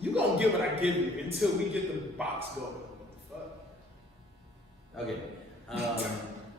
You gonna get what I give you until we get the box going. What the fuck? Okay.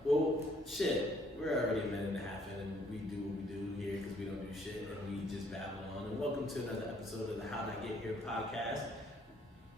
Well, shit. We're already a minute and a half in, and we do what we do here because we don't do shit, and we just babble on. And welcome to another episode of the How Did I Get Here podcast.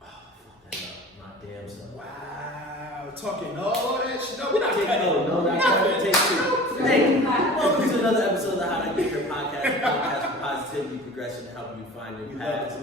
Oh, fuck that up. My damn self. Wow, talking all that shit. No, we're not Take cutting. no, not cutting. Take two. Thank you. Welcome to another episode of the How Did I Get Here podcast, a podcast for positivity, progression, to help you find your path.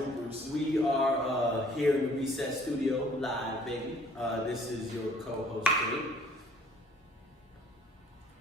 We are here in the Reset Studio, live, baby. This is your co-host, Jake.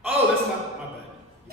Oh, that's my bad.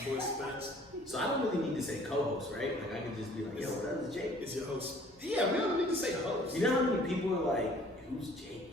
Your boy Spence. So I don't really need to say co-host, right? Like I can just be like, yo, that's Jake. It's your host. Yeah, we don't need to say host. You know how many people are like, who's Jake?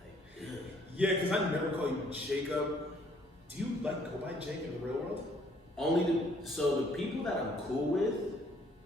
Like, ugh. Yeah, because I never call you Jacob. Do you like go by Jake in the real world? So the people that I'm cool with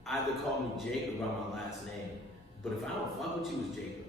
either call me Jake or by my last name. But if I don't fuck with you, it's Jacob.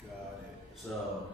Got it. So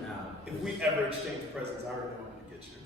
now, if we ever exchange presents, I already know I'm gonna get you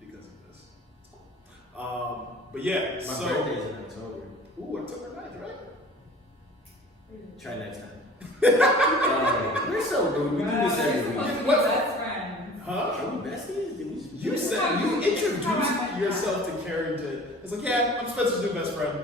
because of this. It's cool. But yeah, my so birthday's in October. ooh, October 9th, right? Try next time. We're so rude. We do this every week. What? Best friends. Huh? Are we besties? Did we? You said you introduced yourself to Carrington. It's like, yeah, I'm Spencer's new best friend.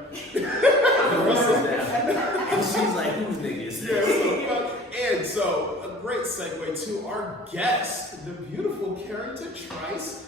And she's like, who's niggas? Yeah, and so a great segue to our guest, the beautiful Carrington Trice,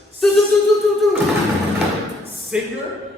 singer,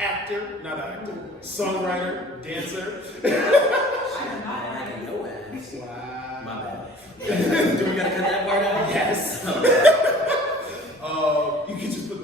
actor, not actor, songwriter, dancer. I know ass. Wow. My bad. Do we gotta cut that part out? Yes. You can just put the.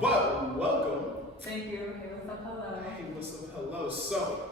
But welcome. Thank you. Hey, what's up? Hello. Hey, what's up? Hello. So,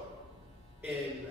in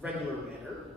regular manner,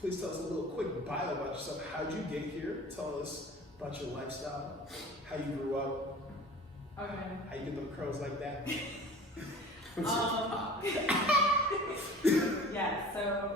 please tell us a little quick bio about yourself. How'd you get here? Tell us about your lifestyle, how you grew up, Okay. how you get them curls like that. Yeah, so,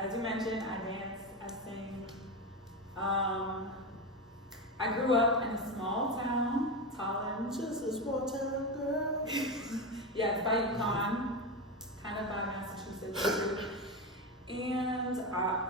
as you mentioned, I dance, I sing. I grew up in a small town, Tallinn. Just a small town girl. Yeah, it's by Yukon, kind of by Massachusetts. And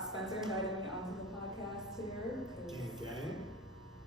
Spencer invited me onto the podcast here because Gang.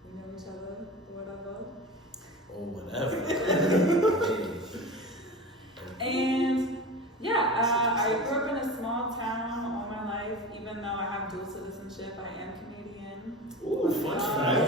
we know each other, whatever. Or whatever. And yeah, I grew up in a small town all my life, even though I have dual citizenship, I am Canadian. Ooh, fun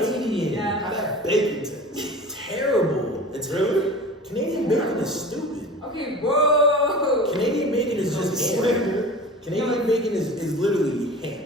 Canadian. Yeah. How that bacon taste? Terrible. It's Really? Canadian bacon is stupid. Okay, whoa! Canadian bacon is just ham. Canadian bacon is literally ham.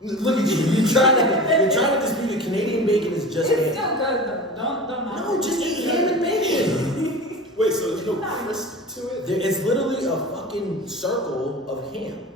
Look at you. You're trying to dispute that Canadian bacon is just It's ham. still good though. Don't No, just eat ham and bacon. Wait, so there's no crisp to it? It's literally a fucking circle of ham.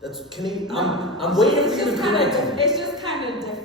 That's Canadian. No. I'm waiting for you to correct me. It's just kind of different.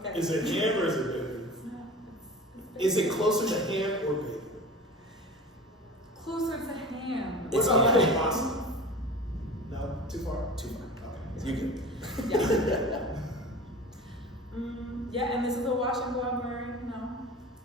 Okay. Is it ham or is it bacon? Is it closer to ham or bacon? Closer to ham? What It's about ham. pasta? No, too far? Too far. Okay. You can. Yeah. Yeah, and this is a wash and go I'm wearing, you know.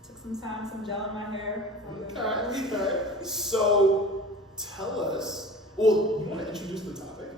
Took some time, some gel in my hair. Okay. So, tell us. Well, you want to introduce the topic?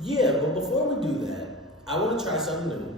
Yeah, but before we do that, I want to try something new.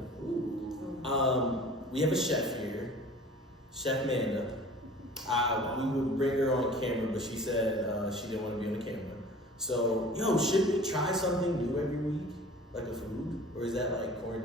We have a chef here, Chef Amanda. We would bring her on camera, but she said she didn't want to be on the camera. So, should we try something new every week, like a food, or is that like corny?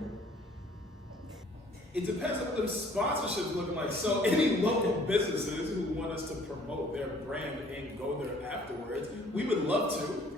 It depends on what the sponsorships looking like. So, any local businesses who want us to promote their brand and go there afterwards, we would love to.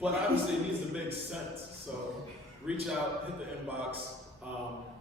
But obviously, it needs to make sense. So, reach out, hit the inbox.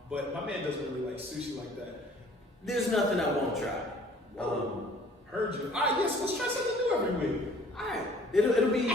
But my man doesn't really like sushi like that. There's nothing I won't try. Heard you. All right, yes, let's try something new every week. All right, it'll be.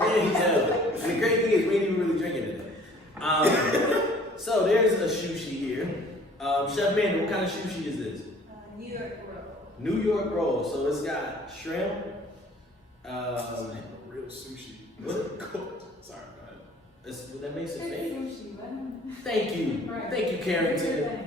And the great thing is we ain't even really drinking it. So there's a sushi here. Chef Amanda, what kind of sushi is this? New York roll. New York roll. So it's got shrimp. It's not real sushi. It's cooked. Sorry, go ahead. That makes it fake. Sushi, right? Thank you. Right. Thank you, Carrington.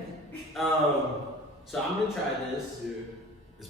So I'm gonna try this. Yeah. It's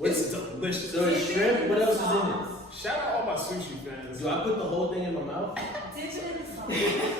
It's delicious. So it's shrimp. What else is in it? Shout out all my sushi fans. Do I put the whole thing in my mouth? Dip it in the sauce.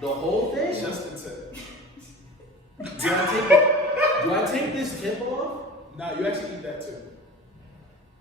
The whole thing? Just the tip. Do I take this tip off? Nah, you actually eat that too.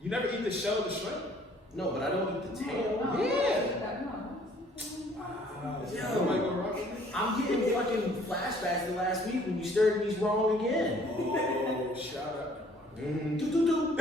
You never eat the shell of the shrimp? No, but I don't eat the tail. No, Yeah. Yeah. Am I gonna rock it? I'm getting fucking flashbacks to last week when you stirred these wrong again. Oh, shout out. Do.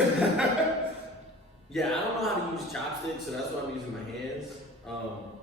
Yeah, I don't know how to use chopsticks, so that's why I'm using my hands. Oh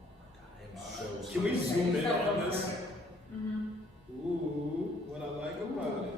my God, I am so Can we sorry. zoom in on this? Mm-hmm. Ooh, what I like about it.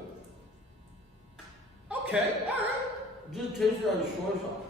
Okay, alright. Just taste like soy sauce.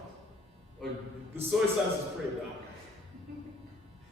Or, The soy sauce is pretty dominant.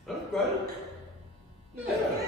that's great. Yeah.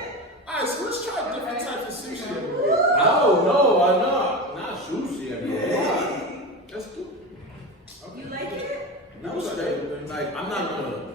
Alright, so let's try different types of sushi every week. No, I'm not. Not sushi every day. Let's do it. You like it? No, straight. Like, I'm not gonna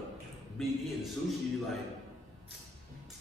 be eating sushi like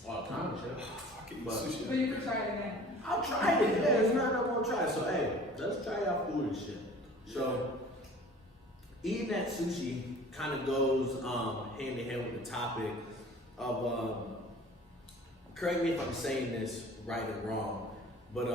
all the time, shit. I can eat But- sushi. But you can try it again. I'll try it. Yeah, it's not that I won't try it. So hey, let's try our food and shit. So eating that sushi kind of goes hand in hand with the topic of correct me if I'm saying this right or wrong, but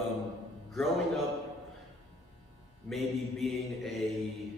growing up, maybe being a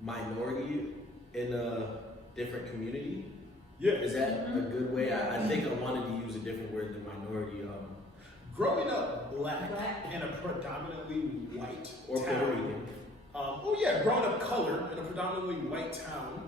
minority in a different community. Yeah. Is that a good way? I think I wanted to use a different word than minority. Growing up black Black. in a predominantly white Or Puerto town. Rican. Growing up colored in a predominantly white town,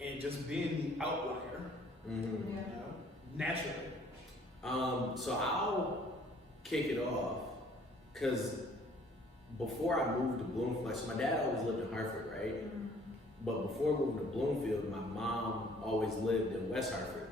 and just being the outlier, Mm-hmm. you Yeah. know, naturally. So I'll kick it off because before I moved to Bloomfield, so my dad always lived in Hartford, right? But before moving to Bloomfield, my mom always lived in West Hartford.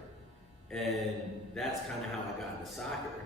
And that's kind of how I got into soccer.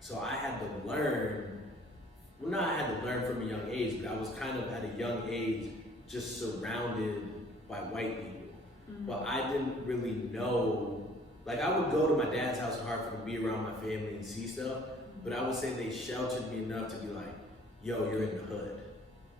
So I had to learn, well, not I had to learn from a young age, but I was kind of at a young age just surrounded by white people. But I didn't really know, like I would go to my dad's house in Hartford and be around my family and see stuff, but I would say they sheltered me enough to be like, yo, you're in the hood.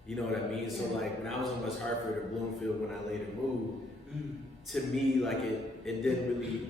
You know what I mean? So like when I was in West Hartford or Bloomfield when I later moved, to me, like it didn't really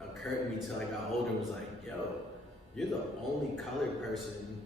occur to me till I got older and was like, yo, you're the only colored person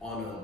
on an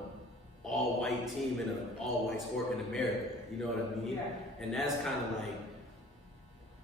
all-white team in an all-white sport in America. You know what I mean? Yeah. And that's kind of like,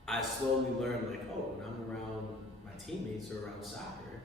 I slowly learned like, oh, when I'm around my teammates or around soccer,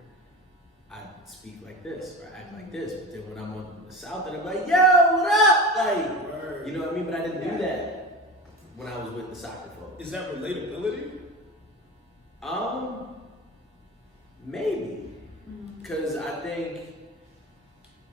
I speak like this or act like this. But then when I'm on the South, and I'm like, yo, what up? Like, Word. you know what I mean? But I didn't do that when I was with the soccer folks. Is that relatability? Maybe. Because I think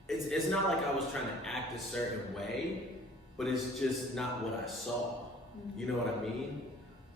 it's not like I was trying to act a certain way, but it's just not what I saw. You know what I mean?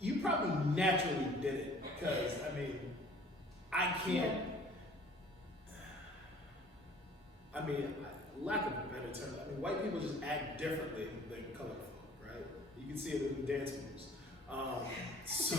You probably naturally did it because, I mean, I can't. I mean, lack of a better term. I mean, white people just act differently than colored folk, right? You can see it in the dance moves. So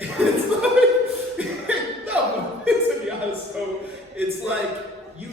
it's like no, to be honest. So it's like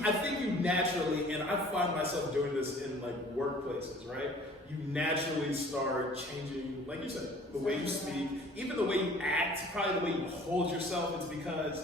I think you naturally, and I find myself doing this in like workplaces, right? You naturally start changing, like you said, the way you speak, even the way you act, probably the way you hold yourself. It's because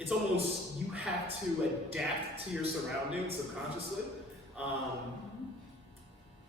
it's almost you have to adapt to your surroundings subconsciously,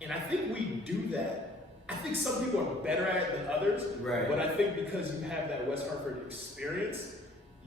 and I think we do that. I think some people are better at it than others, Right. but I think because you have that West Hartford experience,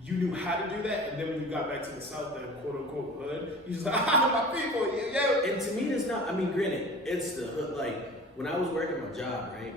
you knew how to do that, and then when you got back to the South, that quote unquote hood, you just like, my people, yeah. And to me, it's not, I mean, granted, it's the hood. Like, when I was working my job, right,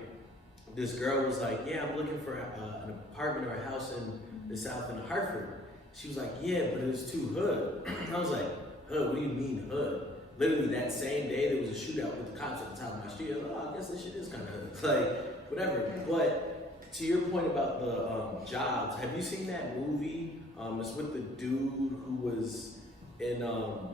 this girl was like, yeah, I'm looking for an apartment or a house in the South in Hartford. She was like, yeah, but it's too hood. I was like, hood? What do you mean hood? Literally that same day, there was a shootout with the cops at the top of my street. I was like, oh, I guess this shit is kind of hood. Like, whatever. But to your point about the jobs, have you seen that movie? It's with the dude who was in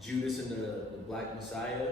Judas and the Black Messiah.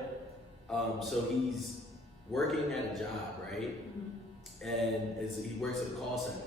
So he's working at a job, right? and he works at a call center.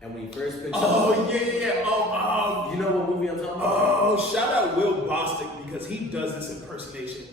And when he first picks up, yeah. you know what movie I'm talking about? Oh, shout out Will Bostic because he does this impersonation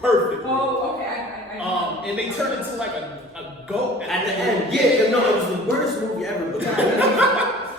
perfectly. Oh, okay. I And they turn into like a goat At the end, yeah, no, it was the worst movie ever. But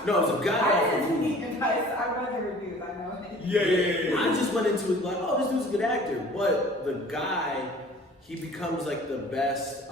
no, it was a god I awful didn't movie. see it, guys. I read the reviews. I know it. Yeah. I just went into it like, oh, this dude's a good actor. But the guy, he becomes like the best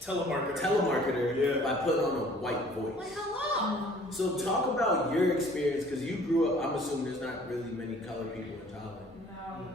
telemarketer by putting on a white voice. Like, hello. So talk about your experience, because you grew up, I'm assuming there's not really many colored people in Thailand. No,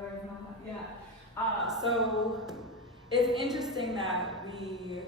there's not. Yeah. So it's interesting that we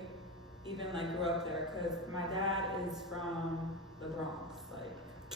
even like grew up there because my dad is from the Bronx. Like,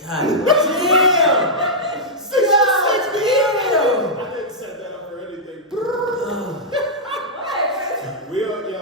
God damn! 6 damn! I didn't set that up for anything.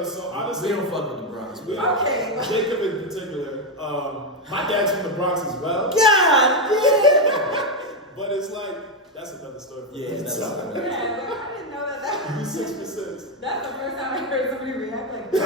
So honestly, We don't fuck with the Bronx. okay. Jacob in particular, my dad's from the Bronx as well. God damn! But it's like, that's another story. Yeah, that's Yeah, like, I didn't know that. You 6%. That's the first time I heard somebody react like that.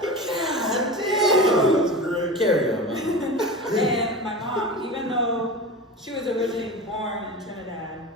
God damn! That's great. Carry on, man. And my mom, even though she was originally born in Trinidad,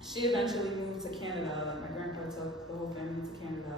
she eventually moved to Canada. Like my grandpa took the whole family to Canada,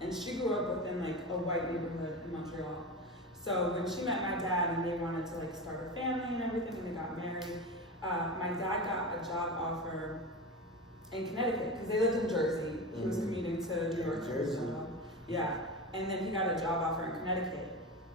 and she grew up within like a white neighborhood in Montreal. So when she met my dad and they wanted to like start a family and everything, and they got married, my dad got a job offer in Connecticut because they lived in Jersey. He was commuting to New York. Jersey. Yeah, and then he got a job offer in Connecticut.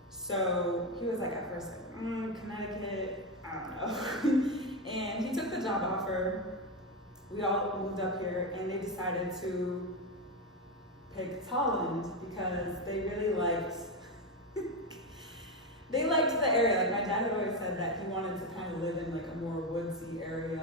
So he was like at first like, Connecticut, I don't know. And he took the job offer. We all moved up here, and they decided to pick Holland because they really liked. They liked the area. Like my dad had always said that he wanted to kind of live in like a more woodsy area,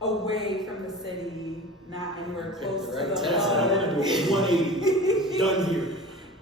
away from the city, not anywhere close to the I want to do a 180. Done here.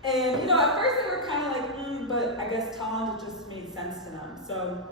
And you know, at first they were kind of like, but I guess Holland just made sense to them. So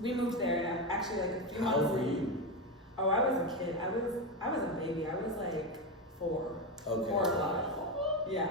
we moved there, and actually like a few months. How old were you? Oh, I was a kid. I was a baby. I was like 4. Okay. 4 or 5. Yeah.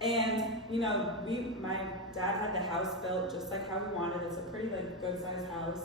And you know, my dad had the house built just like how we wanted. It's a pretty like good sized house.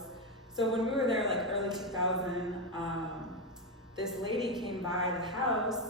So when we were there like early 2000, this lady came by the house,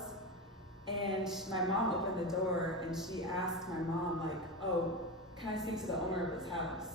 and my mom opened the door and she asked my mom like, "Oh, can I speak to the owner of this house?"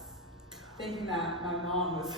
Thinking that my mom was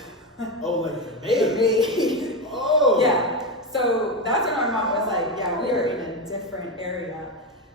Oh, like the me? maid. Oh. Yeah. So that's when my mom was like, yeah, we were in a different area.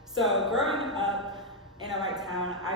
So growing up in a white town, I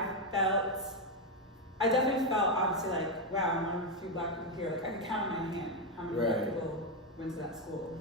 definitely felt obviously like, wow, I'm one of a few black people here. Like I can count on my hand how many black people went to that school.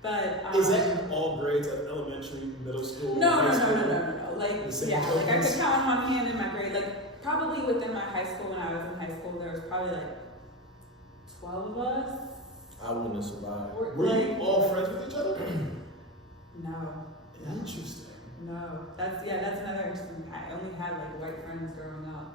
But Is that in all grades, like elementary, middle school? No. high school? Like The same yeah, like I tokens? could count on one hand in my grade. Like probably within my high school, when I was in high school, there was probably like 12 of us. I wouldn't have survived. Were you all friends with each other? No. Interesting. No, that's another interesting thing. I only had like white friends growing up,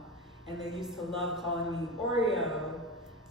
and they used to love calling me Oreo.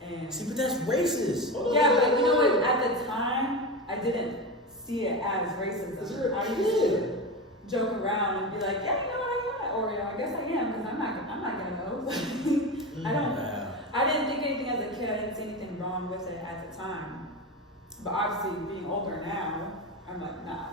And See, but that's racist. yeah, but you know what? At the time, I didn't see it as racism. I used to joke around and be like, yeah, you know what? I am an Oreo. I guess I am because I'm not gonna know. I didn't think anything as a kid. I didn't see anything wrong with it at the time. But obviously, being older now, I'm like, nah.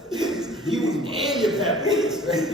You and your parents, right?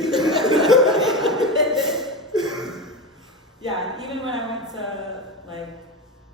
Yeah, even when I went to like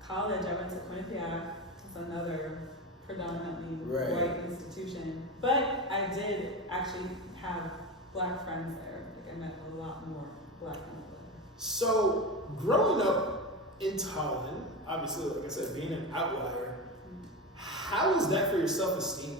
college, I went to Quinnipiac. It's another predominantly white institution. But I did actually have black friends there. Like I met a lot more black people there. So, growing up in Thailand, obviously, like I said, being an outlier, how is that for your self-esteem?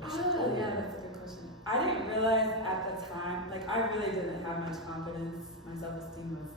Yeah, that's a good question. I didn't realize at the time, like I really didn't have much confidence. My self-esteem was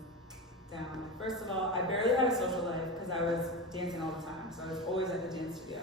down. First of all, I barely had a social life because I was dancing all the time. So I was always at the dance studio.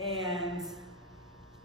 And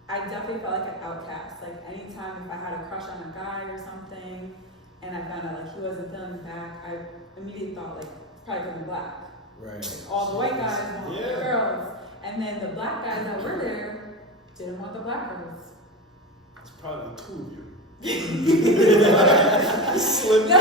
I definitely felt like an outcast. Like anytime if I had a crush on a guy or something, and I found out like he wasn't feeling me back, I immediately thought like it's probably because I'm black. Right. Like, all the white guys want the girls. And then the black guys that were there didn't want the black girls. It's probably the two of you. No.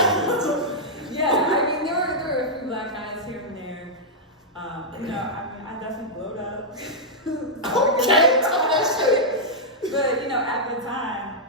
Yeah, I mean, there were a few black guys here and there. I definitely glowed up. Okay, tell me that shit. But, at the time,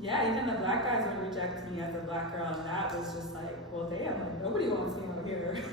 yeah, even the black guys would reject me as a black girl, and that was just like, well, damn, like, nobody wants me over here.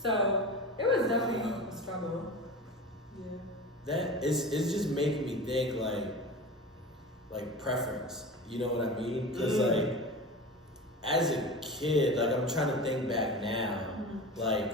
So, it was definitely a struggle. Yeah. That it's just making me think like preference. You know what I mean? Because like as a kid, like I'm trying to think back now, like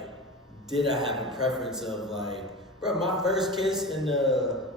did I have a preference of like, bro, my first kiss in the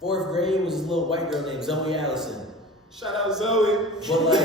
4th grade was this little white girl named Zoe Allison. Shout out Zoe. But like,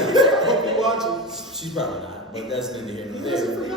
hope you watching. She's probably not, but that's neither here nor there. there.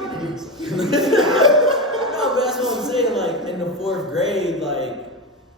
No, but that's what I'm saying. Like in the 4th grade, like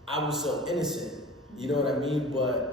I was so innocent. You know what I mean? But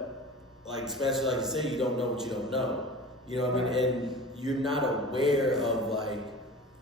like especially like you say, you don't know what you don't know. You know what I mean? And you're not aware of like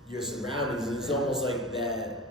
your surroundings. It's almost like that.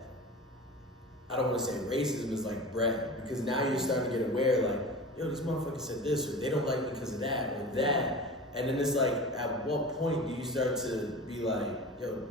I don't want to say racism is like bred, because now you're starting to get aware. Like, yo, this motherfucker said this, or they don't like me because of that or that. And then it's like, at what point do you start to be like, yo,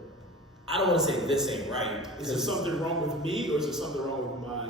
I don't want to say this ain't right. Is there something wrong with me, or is there something wrong with my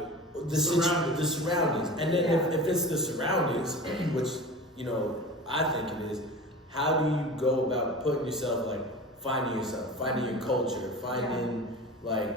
the surroundings? And then if it's the surroundings, which, I think it is, how do you go about putting yourself, like, finding your culture, finding, like,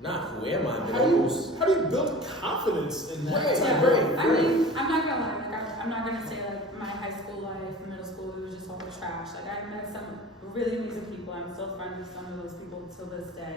not who am I, but almost... How do you build confidence in that? Right. I mean, I'm not gonna lie, like, I'm not gonna say, like, my high school life, middle school, it was just all trash. Like, I met some really amazing people. I'm still friends with some of those people till this day.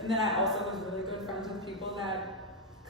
And then I also was really good friends with people that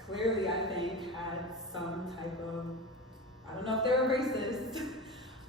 clearly, I think, had some type of, I don't know if they were racist,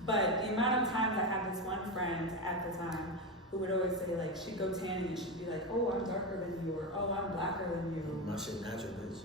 but the amount of times I had this one friend at the time who would always say, like, she'd go tanning and she'd be like, oh, I'm darker than you, or oh, I'm blacker than you. My shit natural, bitch.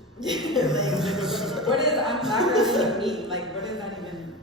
Like, what is I'm blacker than you mean? Like, what does that even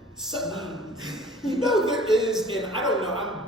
mean? There is, and I don't know,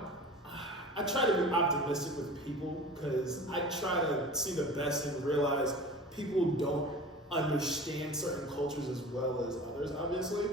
I try to be optimistic with people because I try to see the best and realize people don't understand certain cultures as well as others, obviously.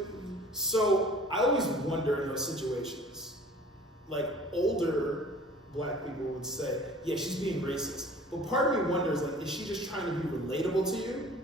So I always wonder in those situations, like older black people would say, yeah, she's being racist. But part of me wonders, like, is she just trying to be relatable to you?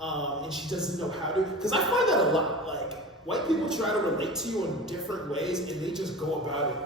And she doesn't know how to? Because I find that a lot. Like, white people try to relate to you in different ways, and they just go about it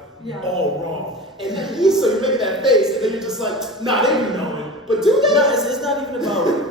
all wrong. And then you're making that face, and then you're just like, nah, they be knowing. But do they? No,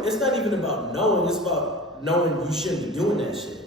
it's not even about knowing. It's about knowing you shouldn't be doing that shit.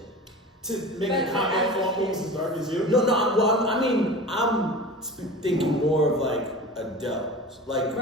To make a comment on who's as dark as you? No. Well, I'm thinking more of like adults. Like,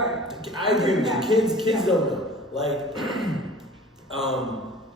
I agree with you. Kids don't know. Like,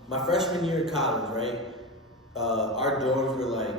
my freshman year of college, right? Our dorms were like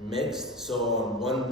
mixed. So on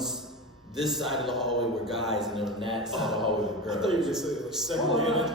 this side of the hallway were guys, and on that side of the hallway were girls. I thought you were just saying like segregated.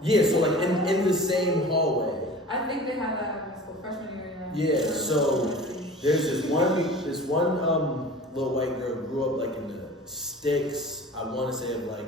Yeah, so like in the same hallway. I think they have that in high school, freshman year. Yeah, so there's this one little white girl who grew up like in the sticks, I want to say of like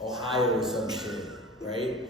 Ohio or some shit, right?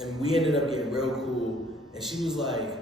And we ended up getting real cool, and she was like,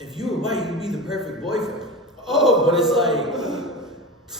if you were white, you'd be the perfect boyfriend. Oh, but it's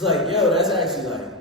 like, yo, that's actually like,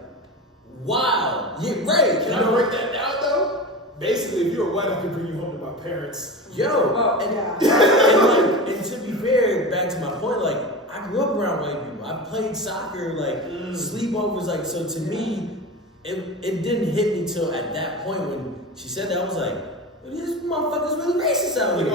wow, yeah, right. Can I break that down though? Basically, if you were white, I could bring you home to my parents. Yo, and to be fair, back to my point, like, I grew up around white people. I played soccer, like, sleepovers, like, so to me, it didn't hit me till at that point when she said that. I was like, this motherfucker's really racist out here.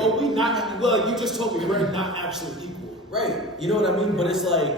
Well, you just told me we're not actually equal. Right, you know what I mean? But it's like,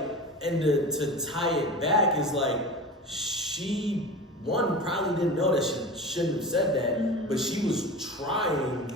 and to tie it back is like, she, one, probably didn't know that she shouldn't have said that, but she was trying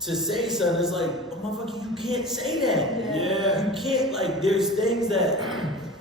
to say something. It's like, oh, motherfucker, you can't say that. Yeah. You can't, like, there's things that,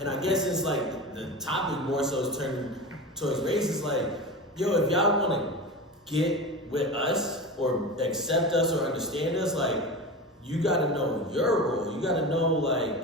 and I guess it's like, the topic more so is turning towards race. It's like, yo, if y'all want to get with us or accept us or understand us, like, you got to know your role. You got to know, like,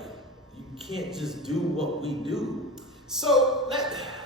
you can't just do what we do. So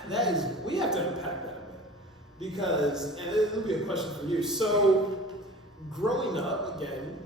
that is, we have to unpack that a bit. Because, and it'll be a question for you. So, growing up, again,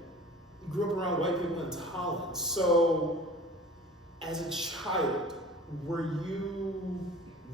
grew up around white people in Holland. So, as a child, were you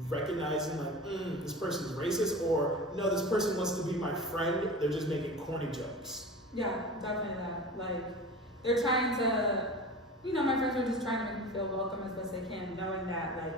recognizing like, this person's racist, or no, this person wants to be my friend, they're just making corny jokes? Yeah, definitely that. Like, they're trying to, my friends are just trying to make me feel welcome as best they can, knowing that, like,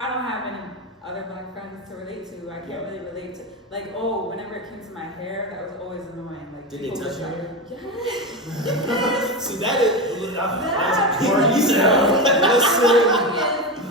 I don't have any other black friends to relate to. I can't really relate to, like, whenever it came to my hair, that was always annoying. Like, did they touch your hair? Yes. See, that is, That- listen.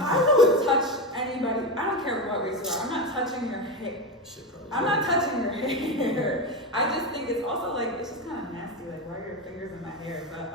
I don't touch anybody. I don't care what race you are. I'm not touching your hair. I'm not touching your hair. I just think it's also like, it's just kind of nasty. Like, why are your fingers in my hair? But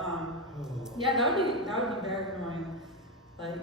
yeah, that would be very annoying. Like,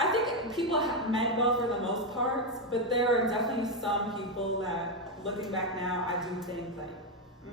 I think people have meant well for the most part, but there are definitely some people that, looking back now, I do think like,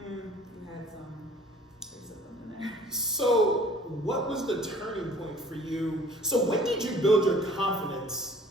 you had some racism in there. So, what was the turning point for you? So, when did you build your confidence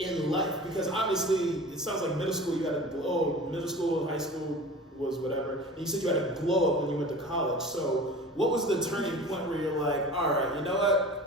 in life? Because obviously, it sounds like middle school, you had middle school and high school was whatever. And you said you had a glow up when you went to college. So, what was the turning point where you're like, all right, you know what?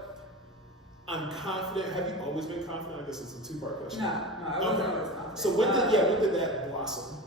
I'm confident. Have you always been confident? I guess it's a two-part question. No, I wasn't always confident. So, when did that blossom?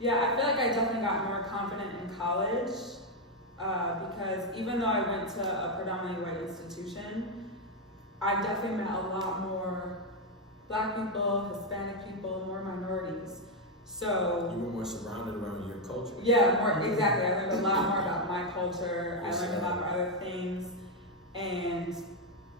Yeah, I feel like I definitely got more confident in college because even though I went to a predominantly white institution, I definitely met a lot more Black people, Hispanic people, more minorities. So you were more surrounded around your culture. Yeah, exactly. I learned a lot more about my culture. I learned a lot more other things, and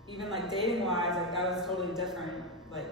even like dating wise, like that was totally different. Like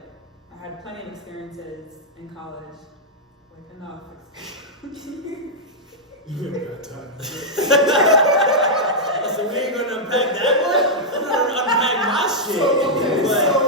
I had plenty of experiences in college, like enough experience. You ain't got time. So we ain't gonna unpack that one. I'm gonna unpack my shit.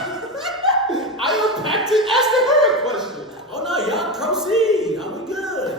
I unpacked it. Asking her a question. Oh no, y'all proceed. I'm good.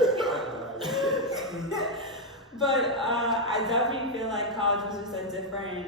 But I definitely feel like college was just a different,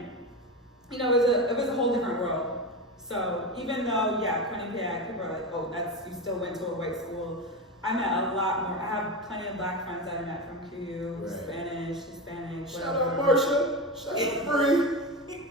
it was a whole different world. So even though, Quinnipiac, people are like, you still went to a white school. I met a lot more. I have plenty of Black friends that I met from QU, Right. Spanish, Hispanic, Shout whatever. out Marsha. Shout out Bree.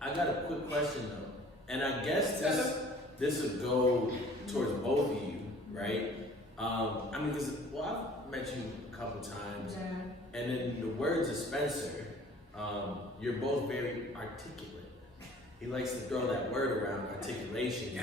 I got a quick question though, and I guess this would go towards both of you, right? Because I've met you a couple times, and in the words of Spencer, you're both very articulate. He likes to throw that word around, articulation,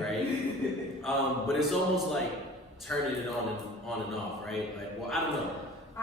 right? But it's almost like turning it on and off, right? Like, well, I don't know.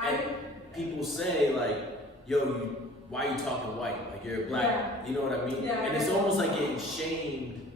And people say like, yo, why are you talking white? Like you're black. You know what I mean? Yeah, and it's almost like getting shamed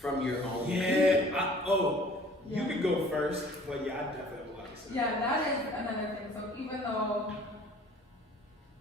from your own people. You can go first, but I definitely have a lot to say. Yeah, that is another thing. So even though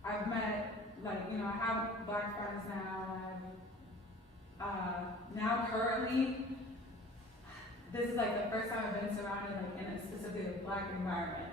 I've met, I have Black friends now, and now currently, this is like the first time I've been surrounded in a specifically Black environment.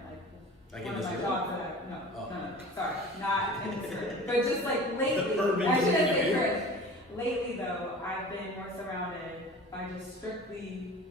Like One in of this my room? dogs no, sorry, not in this room. But just like lately, Urban I shouldn't say community. currently. Lately though, I've been more surrounded by just strictly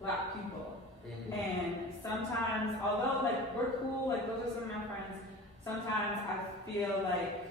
Black people. Mhm. And sometimes, although we're cool, those are some of my friends, sometimes I feel like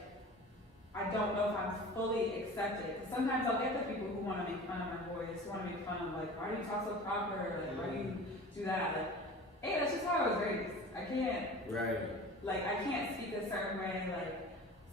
I don't know if I'm fully accepted. 'Cause sometimes I'll get the people who want to make fun of my voice, who want to make fun of why do you talk so proper? Why do you do that? Hey, that's just how I was raised. I can't. Right. I can't speak a certain way.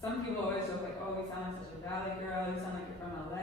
Some people always joke you sound like such a valley girl. You sound like you're from LA.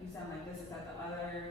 You sound like this, that, the other.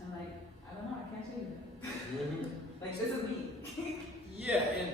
I'm I don't know. I can't change it. Mm-hmm. This is me. Yeah, and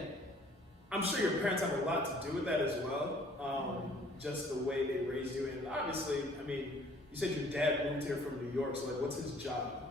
I'm sure your parents have a lot to do with that as well. Just the way they raised you, and obviously, you said your dad moved here from New York. So, what's his job?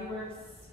He works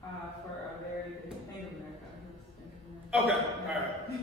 for a very big Bank of America. Okay,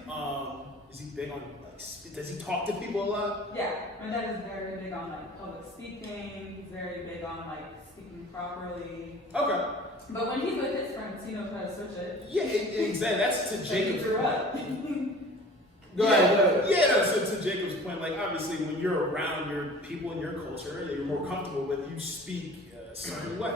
all right. Is he big on does he talk to people a lot? Yeah, my dad is very big on public speaking. He's very big on speaking properly. Okay. But when he's with his friends, he knows how to switch it. Yeah, exactly. That's to He Jacob's grew point. up. Go ahead. Yeah, no, so to Jacob's point, obviously when you're around your people in your culture that you're more comfortable with, you speak a certain way.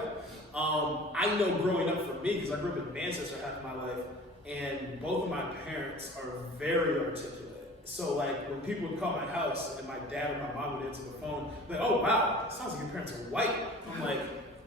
I know growing up for me, because I grew up in Manchester half my life, and both of my parents are very articulate. So like when people would call my house and my dad or my mom would answer the phone, like, oh wow, it sounds like your parents are white. I'm like,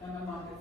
And my mom gets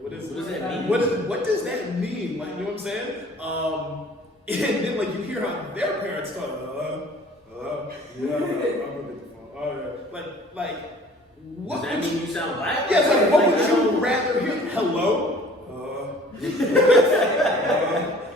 what does that mean? What does that mean? Like, you know what I'm saying? And then like you hear how their parents talk, yeah, I'm gonna get the phone. Oh yeah. Like what Does that mean you sound black? yeah, like what would you rather hear? Hello?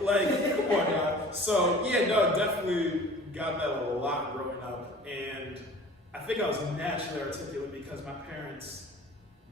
Like, come on now. So yeah, no, definitely got that a lot growing up. And I think I was naturally articulate because my parents,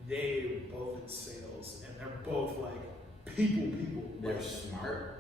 they were both in sales and they're both like people. They're smart.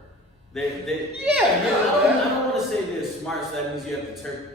Yeah. I don't want to say they're smart, so that means you have to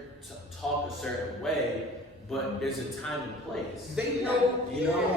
talk a certain way, but there's a time and place. They know, You know?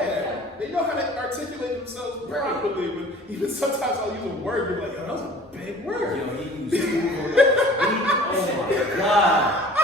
they know how to articulate themselves properly. But even sometimes I'll use a word, you're like, yo, that was a big word. Yo, he used two words. Oh my god.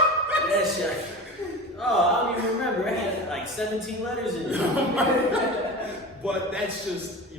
That shit. Oh, I don't even remember. It had like 17 letters in it. But that's just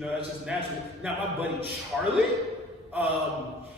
natural. Now my buddy Charlie,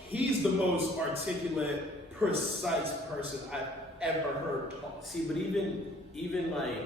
he's the most articulate, precise person I've ever heard talk. See, but even like,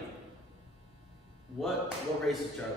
what race is Charlie?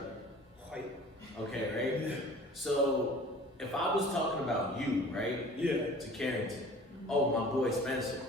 White. Okay, right? Yeah. So if I was talking about you, right? Yeah. To Carrington, oh my boy Spencer,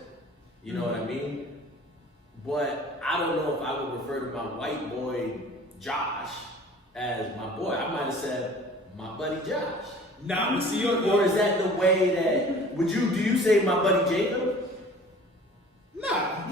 you know what I mean? But I don't know if I would refer to my white boy Josh as my boy. I might have said my buddy Josh. Nah, but see, Or is that the way that do you say my buddy Jacob? Nah.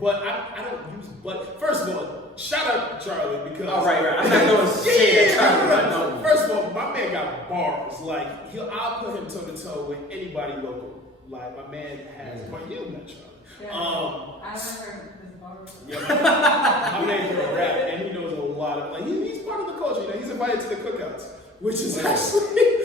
But I don't use but. First of all, shout out to Charlie because. Oh, right. I'm not going to say that Charlie, I know. First of all, my man got bars. Like I'll put him toe to toe with anybody local. Like my man has. But you met Charlie. Yeah. I haven't heard this bar. Yeah, my man can rap and he knows a lot of he's part of the culture. You know, he's invited to the cookouts, which is actually.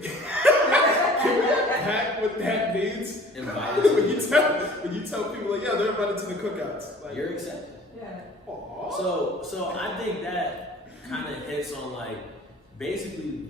Can we unpack what that means? Invited. when you tell people like, yeah, they're invited to the cookouts. Like, You're accepted. Yeah. Aww. So I think that kind of hits on like basically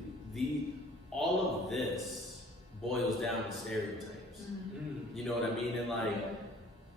all of this boils down to stereotypes. Mm. You know what I mean? And like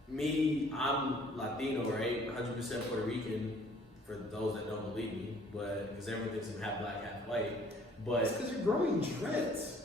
me, I'm Latino, right? 100% Puerto Rican. For those that don't believe me, but because everyone thinks I'm half black, half white. But it's because you're growing dreads.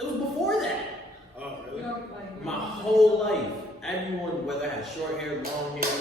it was before that. Oh, You really? don't like My whole life, everyone, whether I had short hair, long hair,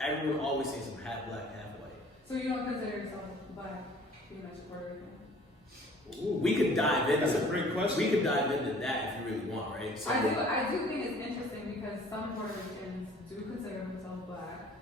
everyone always thinks I'm half black, half white. So you don't consider yourself black, being that you're Puerto Rican? Ooh. We could dive into That's a great question. We could dive into that if you really want, right? So, I do think it's interesting because some Puerto Ricans do consider themselves black,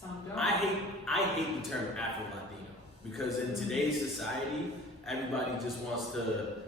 some don't. I hate the term Afro-Latino because in today's society, everybody just wants to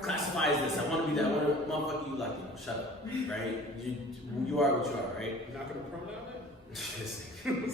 classify as this. I want to be that. Motherfucker, you Latino. Shut up, right? You are what you are, right? You're not gonna pronoun it?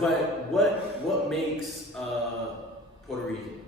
But what makes Puerto Rican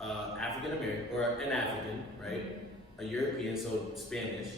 African American or an African, right? A European, so Spanish,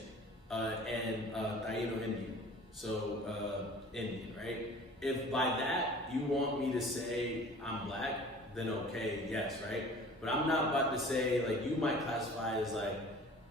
and Taino Indian, so Indian, right? If by that you want me to say I'm black, then okay, yes, right? But I'm not about to say like you might classify as like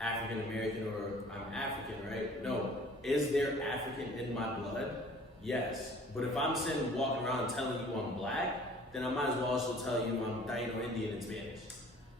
African American or I'm African, right? No. Is there African in my blood? Yes. But if I'm sitting walking around telling you I'm black, then I might as well also tell you I'm Taino Indian in Spanish.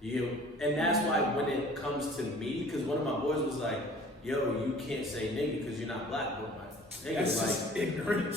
And that's why when it comes to me, because one of my boys was like, yo, you can't say nigga because you're not black. But my nigga's That's like, ignorant.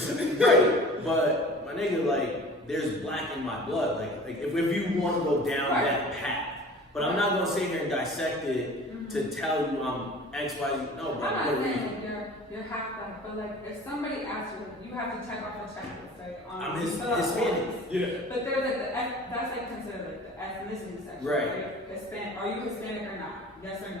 right. But my nigga, like, there's black in my blood. Like if you want to go down that path. But I'm not going to sit here and dissect it to tell you I'm X, Y, Z. No, bro. I'm not saying you're half black, but like if somebody asks you, you have to check off a checklist, right? I'm Hispanic. Yeah. But there's like that's like considered like the ethnicity section, Right. Hispanic. Are you Hispanic or not? Yes or no?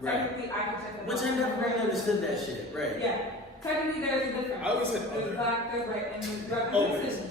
Right. Technically, I can check that. Which I never really understood that shit, right? Yeah. Technically, there's a difference. I always said there's other. black, there's white, and there's drug Oh, decision.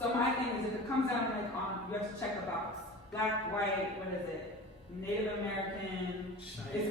So my thing is, if it comes down like on, you have to check a box. Black, white, what is it? Native American.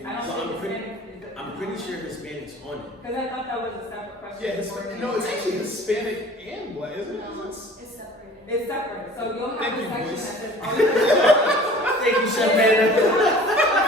I So don't think Hispanic. I'm pretty sure Hispanic's on it. Because I thought that was a separate question. Yeah, no, it's actually Hispanic and black, isn't it? It's separated. It's separate. So you'll have Thank a you, section boys. that says, are you Latino? Thank you, Chef You'll Man. have a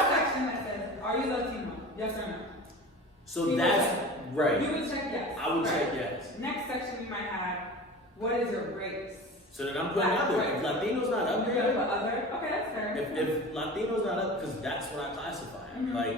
section that says, are you Latino? Yes or no? So You would that's check. right. You would check yes. I would right? check yes. Next section you might have, what is your race? So then I'm putting other. If Latino's not up You're gonna there, put other? Okay, that's fair. if Latino's not up, because that's what I classify. Mhm. Like,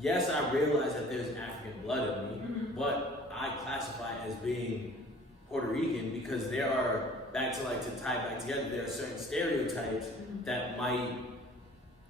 yes, I realize that there's African blood in me, Mhm. but I classify as being Puerto Rican because there are, back to tie back together, there are certain stereotypes Mhm. that might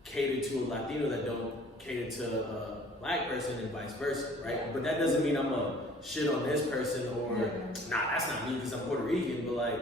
cater to a Latino that don't cater to a black person and vice versa, right? Yeah. But that doesn't mean I'm gonna shit on this person or, Yeah. nah, that's not me because I'm Puerto Rican, but like,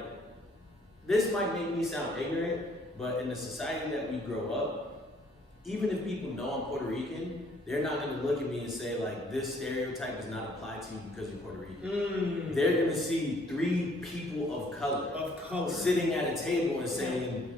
this might make me sound ignorant, but in the society that we grow up, even if people know I'm Puerto Rican, they're not gonna look at me and say like, this stereotype does not apply to you because you're Puerto Rican. They're gonna see 3 people of color sitting at a table and saying,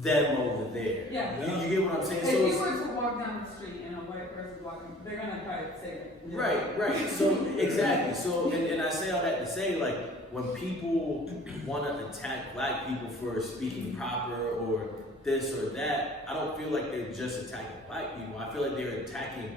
them over there. Yeah. You get what I'm saying? If So you it's- were to walk down the street and a white person walking, they're gonna probably say it. Right. So exactly. So and I say all that to say like when people want to attack black people for speaking proper or this or that, I don't feel like they're just attacking black people. I feel like they're attacking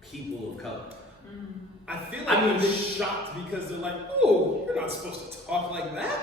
people of color. Mm-hmm. I feel like they're shocked because they're like, oh, you're not supposed to talk like that.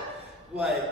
Like,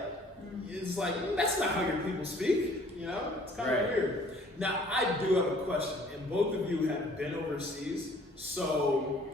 it's like, that's not how your people speak. You know, it's kind of weird. Now, I do have a question, and both of you have been overseas. So,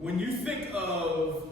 when you think of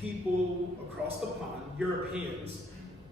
people across the pond, Europeans,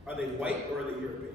are they white or are they European?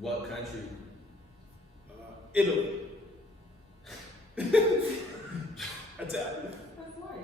What country? Italy. Italian. That's white.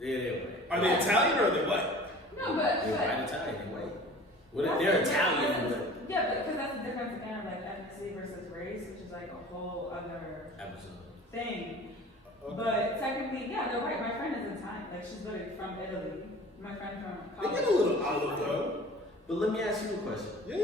Yeah, they're white. Are they Italian or are they white? No, but They're white Italian. They're white. Well, that's they're the Italian, difference. but Yeah, but because that's the difference again of like ethnicity versus race, which is like a whole other absolutely. thing. But technically, yeah, they're white. My friend is Italian. Like she's literally from Italy. My friend from They college. get a little olive though. But let me ask you a question. Yeah.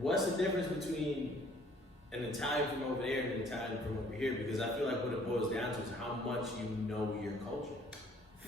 What's the difference between an Italian from over there and an Italian from over here? Because I feel like what it boils down to is how much you know your culture.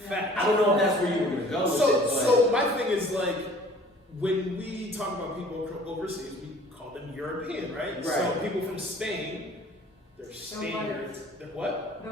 Fact. I don't know if that's where you were gonna go with So, it, but so my thing is like, when we talk about people overseas, we call them European, right? So Right. people from Spain, they're Spaniards. They're what?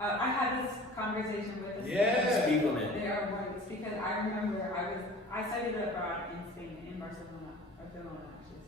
I had this conversation with a Yeah. speak on it. They are whites because I remember I studied abroad in Spain, in Barcelona, or Barcelona actually,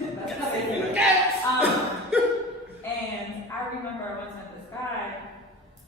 sorry. That's how they say it. And I remember I once met this guy,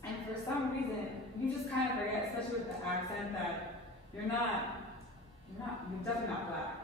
and for some reason, you just kind of forget, especially with the accent, that you're definitely not black.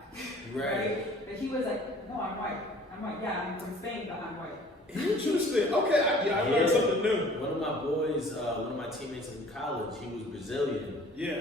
Right. But he was like, no, I'm white. Yeah, I'm from Spain, but I'm white. Interesting. Okay, I learned something new. One of my boys, one of my teammates in college, he was Brazilian. Yeah.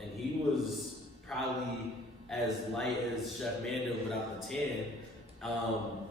And he was probably as light as Chef Mando without the tan.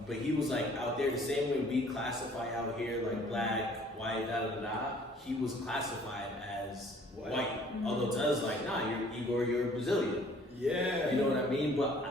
But he was like out there the same way we classify out here, like black, white, da da da da. He was classified as white. Although to us, like, nah, you're Brazilian. Yeah. You know what I mean? But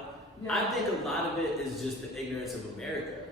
I think a lot of it is just the ignorance of America.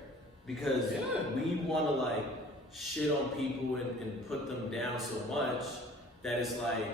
Because we want to like shit on people and put them down so much that it's like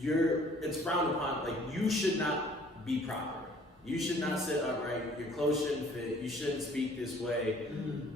it's frowned upon. Like you should not be proper. You should not sit upright. Your clothes shouldn't fit. You shouldn't speak this way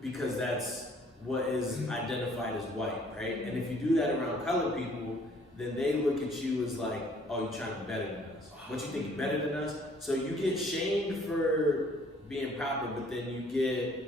because that's what is identified as white, right? And if you do that around colored people, then they look at you as like, oh, you're trying to be better than us. What you think you're better than us? So you get shamed for being proper, but then you get,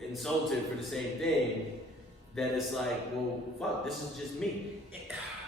insulted for the same thing. That it's like, well, fuck, this is just me.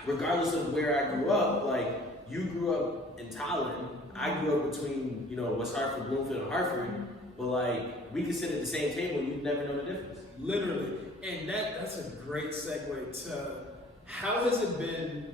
Regardless of where I grew up, like you grew up in Thailand, I grew up between, West Hartford, Bloomfield, and Hartford, but like we could sit at the same table and you'd never know the difference. Literally, and that's a great segue to how has it been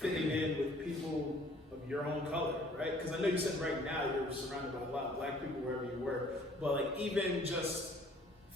fitting in with people of your own color, right? Because I know you said right now you're surrounded by a lot of black people wherever you work, but like even just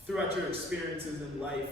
throughout your experiences in life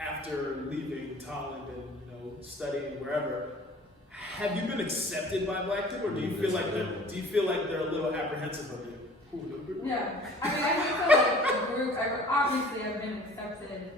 after leaving Thailand and studying wherever, have you been accepted by black people, or do you feel like they're a little apprehensive of you? Yeah, I mean, I feel like groups. Obviously, I've been accepted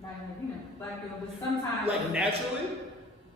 not even, black people, but sometimes. Like naturally?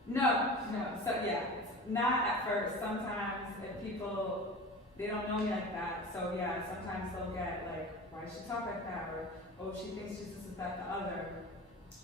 No. So yeah, not at first. Sometimes if people, they don't know me like that. So yeah, sometimes they'll get like, why does she talk like that? Or, oh, she thinks she's this, that, the other.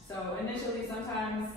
So initially, sometimes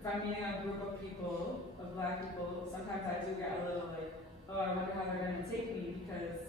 if I'm meeting a group of people, of black people, sometimes I do get a little like, oh, I wonder how they're gonna take me, because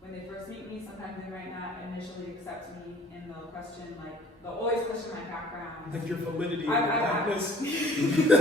when they first meet me, sometimes they might not initially accept me, and they'll question, like, they'll always question my background. Like your validity and I- your blackness. Yeah,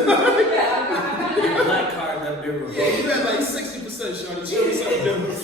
I've Your black card never been revoked. You had like 60%, shorty. Show me something different.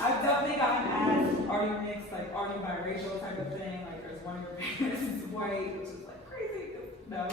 I've definitely gotten asked, are you mixed, like, are you biracial type of thing, like, there's one of your parents is white, which is like crazy, no.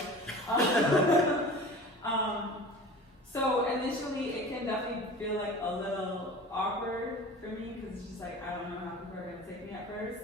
So initially it can definitely feel like a little awkward for me, because it's just like, I don't know how people are going to take me at first.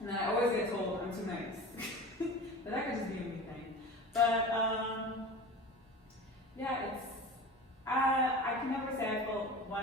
And then I always get told I'm too nice. But that could just be a me thing. But yeah, I can never say I felt 100%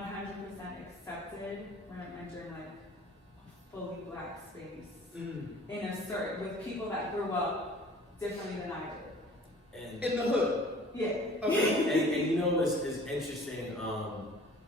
accepted when I'm entering like a fully black space in a certain, with people that grew up differently than I did. And In the hood. Yeah. Okay. and you know what's is interesting?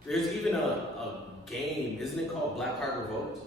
There's even a game, isn't it called Black Card Revoked?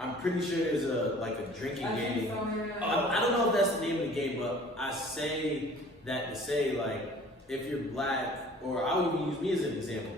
I'm pretty sure there's a drinking I think game. so, yeah. I don't know if that's the name of the game, but I say that to say, like, if you're black, or I would even use me as an example,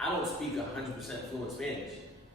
I don't speak 100% fluent Spanish,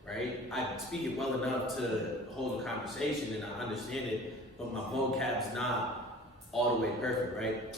right? I speak it well enough to hold a conversation and I understand it, but my vocab's not all the way perfect, right?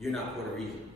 You're not Puerto Rican.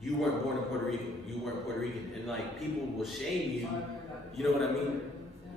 You weren't born in Puerto Rico. You weren't Puerto Rican. And like, people will shame you. You know what I mean?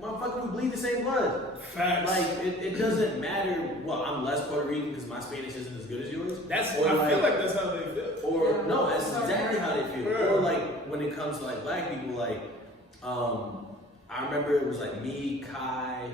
Motherfucker, we bleed the same blood. Facts. Like, it doesn't matter. Well, I'm less Puerto Rican because my Spanish isn't as good as yours. That's. Or I feel like that's how they feel. Or no, that's exactly how they feel. Yeah. Or like when it comes to like black people, like I remember it was like me, Kai,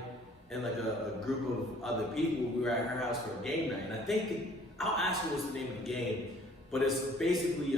and like a group of other people. We were at her house for a game night, and I think I'll ask you what's the name of the game, but it's basically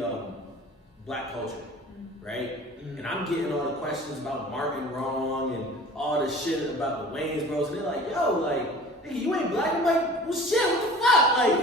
black culture, right? And I'm getting all the questions about Martin wrong and all the shit about the Wayans bros, and they're like, yo, like, nigga, you ain't black. I'm like, well, shit, what the fuck? Like,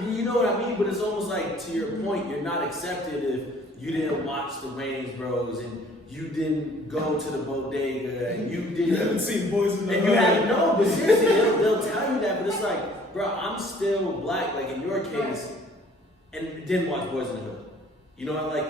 and you know what I mean? But it's almost like, to your point, you're not accepted if you didn't watch the Wayans bros and you didn't go to the bodega and you You haven't didn't. seen Boys in the And Hood. you haven't, no, but seriously, they'll tell you that, but it's like, bro, I'm still black, like in your case, and didn't watch Boys in the Hood. You know, I'm like,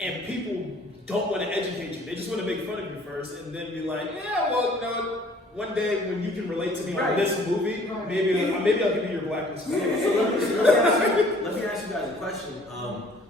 And people don't want to educate you. They just want to make fun of you first and then be like, yeah, well, no, one day when you can relate to me on this movie, maybe I'll give you your blackness. So let me ask you guys a question.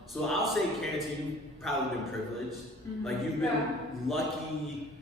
So I'll say, Carrington, you've probably been privileged. Like, you've been lucky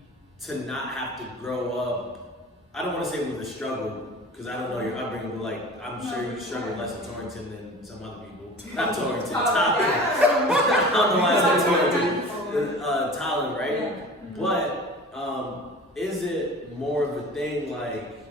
to not have to grow up. I don't want to say with a struggle, because I don't know your upbringing, but like, I'm sure you struggle less in Torrington than some other people. Not Torrington, Talent. I don't know why I said Torrington. Talent, right? Yeah. But is it more of a thing like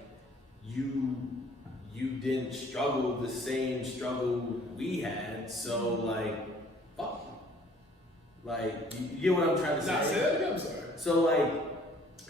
you didn't struggle the same struggle we had, so like, fuck you. Like, you get what I'm trying to say? Not say that again, I'm sorry. So like,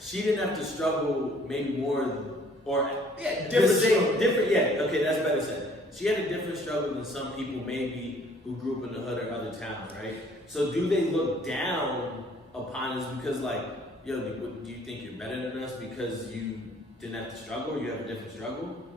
she didn't have to struggle maybe more, or Yeah, different. Yeah, okay, that's better said. She had a different struggle than some people maybe who grew up in the hood or other towns, right? So do they look down upon us because like, yo, do you think you're better than us because you didn't have to struggle, or you have a different struggle?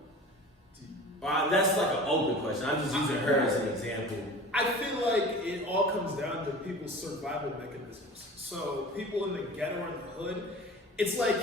That's like an open question. I'm just using her as an example. I feel like it all comes down to people's survival mechanisms. So people in the ghetto or in the hood, it's like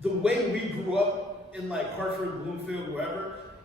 the way we grew up in like Hartford, Bloomfield, wherever,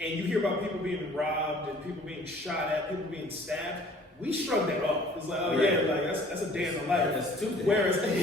and you hear about people being robbed and people being shot at, people being stabbed. We shrugged that off. It's like, oh yeah, like that's a day in the life. That's 2 days. Whereas like,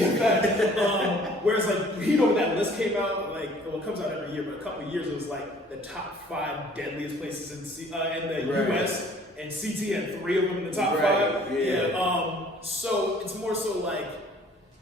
you know, when that list came out, like, well, it comes out every year, but a couple of years it was like the top 5 deadliest places in the U.S. and CT had 3 of them in the top 5. Yeah. So it's more so like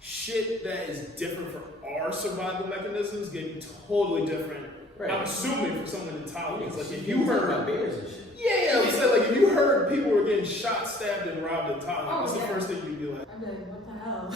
shit that is different for our survival mechanisms getting totally different. Right. I'm assuming for someone in tolerance, like if You you heard heard about bears and shit. yeah, I'm saying, like, if you heard people were getting shot, stabbed, and robbed in Thailand, what's the yeah. first thing you'd be like? I'd be like, what the hell?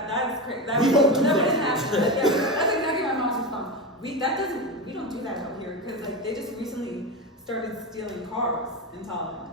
That's crazy. That would never happen. Yeah, that's exactly my mom's response. we don't do that out here because like they just recently started stealing cars in Thailand.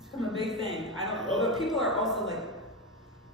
It's become a big thing. But people are also like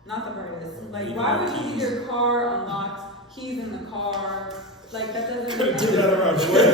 not the brightest. Like, why would you leave your car unlocked, keys in the car? Like that doesn't. Couldn't do that around here.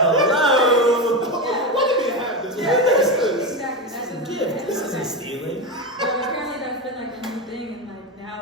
Hello. Why did you have this? Yeah, What is this? exactly. That doesn't. Gift. This isn't Okay. stealing. But apparently that's been like a new thing, and like now,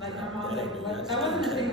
like our mom's like, what? That wasn't a thing.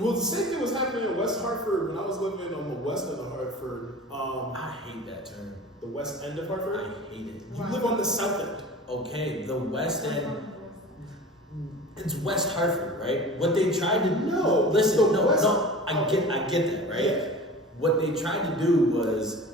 Well, the same thing was happening in West Hartford when I was living on the west end of Hartford. I hate that term. The west end of I Hartford? hate it. You live on the south end. Okay, the West End. It's West Hartford, right? What they tried to No. listen. the west- I get that, right? Yeah. What they tried to do was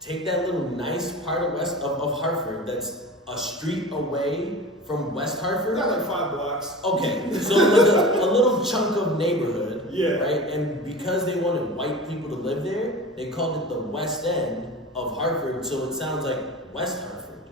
take that little nice part of west of Hartford that's a street away from West Hartford. Not like 5 blocks. Okay, so like a little chunk of neighborhood, Yeah. right? And because they wanted white people to live there, they called it the West End of Hartford, so it sounds like West Hartford.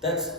That's,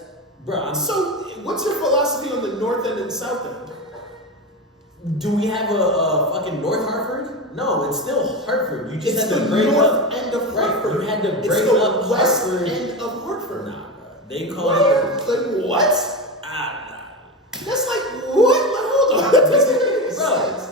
bro. So, what's your philosophy on the north end and south end? Do we have a fucking North Hartford? No, it's still Hartford. You just It's had the to break north up. end of Right, Hartford. you had to It's break the up west Hartford. end of Hartford. Nah, bro. They call Why? it. Like, what? Ah, That's like, what? Like, hold on. That doesn't make any bro. sense.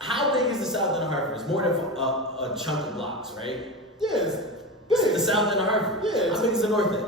How big is the South End of Hartford? It's more than a chunk of blocks, right? Yeah, it's The big. South End of Hartford. Yeah, How big is the North End?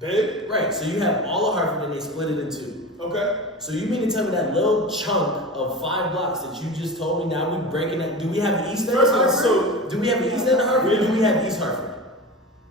Big? Right. So you have all of Hartford and they split it in two. Okay. So you mean to tell me that little chunk of 5 blocks that you just told me, now we breaking that? Do we have the East End of First of all, Hartford? so- Do we have the East End of Hartford or do we have East Hartford?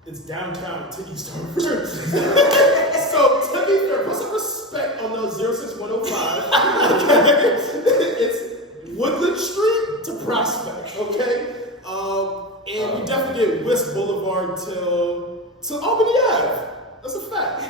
It's downtown to East Hartford. So, to be fair, put some respect on the 06105. Okay? It's Woodland Street to Prospect, okay? And you definitely get West Boulevard to Albany Ave. That's a fact.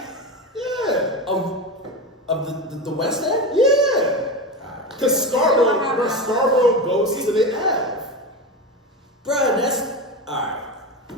Yeah. Of the West End? Yeah. Because Scarborough goes to the Ave. Bruh, that's. Alright.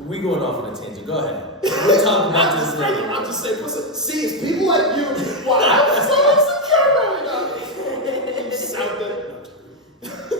We going off on a tangent. Go ahead. We're talking about this later. I'm just saying, see, it's people like you. Well, I was so insecure growing up. South End.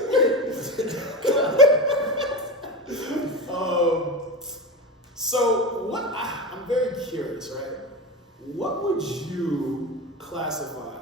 So what? I'm very curious, right? What would you classify?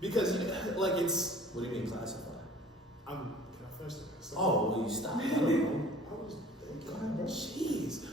Because like it's. What do you mean classify? Can I finish this? Oh, well, you stop. I don't know. I was thinking, jeez.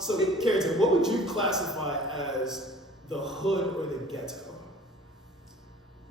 So Carrington, what would you classify as the hood or the ghetto?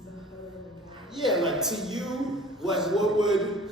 The hood or the ghetto. Yeah, like to you, like what would,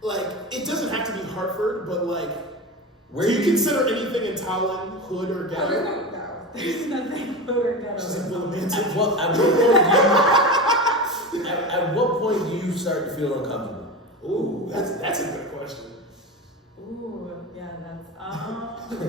like it doesn't have to be Hartford, but like, Where do do you you- consider anything in Thailand hood or Oh, ghetto? there's nothing hood or ghetto. She's in Willimantic. At what point do you start to feel uncomfortable? Ooh, that's a good question. Ooh, yeah, that's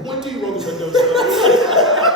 When do you roll the windows down?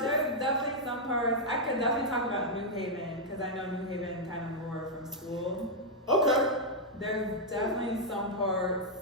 There's definitely some parts. I could definitely talk about New Haven because I know New Haven kind of more from school. Okay. There's definitely some parts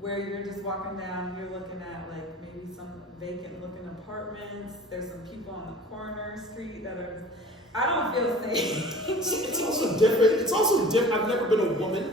where you're just walking down, you're looking at like maybe some vacant looking apartments. There's some people on the corner street that are. I don't feel safe. It's also different. It's also different. I've never been a woman,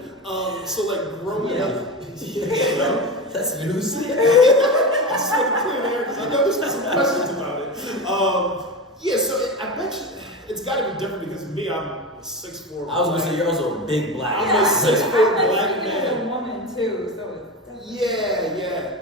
so like growing up, That's news. I just want to clear the air because I know there's been some questions about it. So I bet you it's got to be different because me, I'm 6'4". I was gonna say you're also a big black. I'm Yeah, a 6'4" I black think as a man. woman too, so it's Yeah.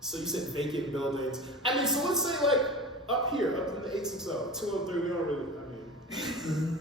So you said vacant buildings. I mean, so let's say like up here, up in the 860, 203. We don't really. I mean.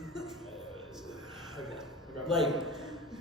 Like,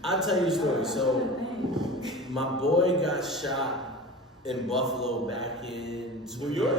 I'll tell you a story. So, my boy got shot in Buffalo back in New York?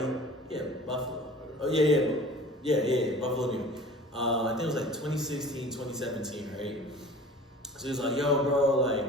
Yeah, Buffalo. Oh yeah, Buffalo, New York. I think it was like 2016, 2017, right? So he was like, "Yo, bro, like,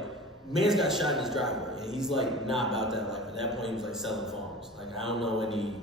man's got shot in his driveway, and he's like not about that life. At that point, he was like selling phones. Like, I don't know any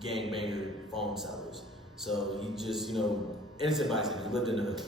gangbanger phone sellers. So he just, innocent bystander. He lived in the hood.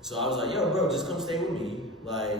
So I was like, yo, bro, just come stay with me. Like,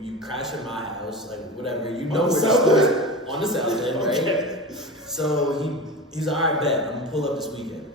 you crash at my house, like, whatever. You know where to stay. On the south end, right? Okay. So He's like, all right, bet. I'm gonna pull up this weekend.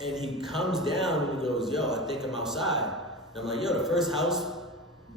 And he comes down and he goes, yo, I think I'm outside. And I'm like, yo, the first house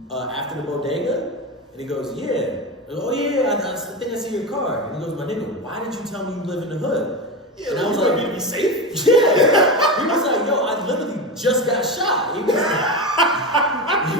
after the bodega? And he goes, yeah. I go, oh yeah, I think I see your car. And he goes, my nigga, why didn't you tell me you live in the hood? Yeah, and I was like, like, to be safe? Yeah. He was like, yo, I literally just got shot. He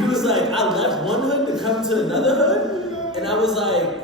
was like, I left one hood to come to another hood? And I was like,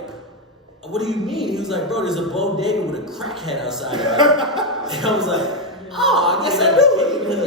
what do you mean? He was like, bro, there's a bodega with a crackhead outside. And I was like, oh, I guess I knew it.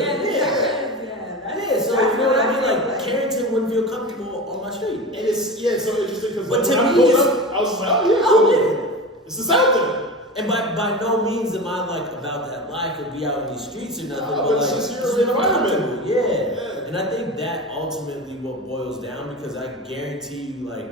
Yeah, so you know what I mean? Like, Carrington wouldn't feel comfortable on my street. And it's, so interesting because But when to I me, pulled it's, up, I was just like, oh yeah, it's just out there. And by no means am I like about that life or be out in these streets or nothing. No, but it's like, just your environment. Yeah. And I think that ultimately what boils down, because I guarantee you, like,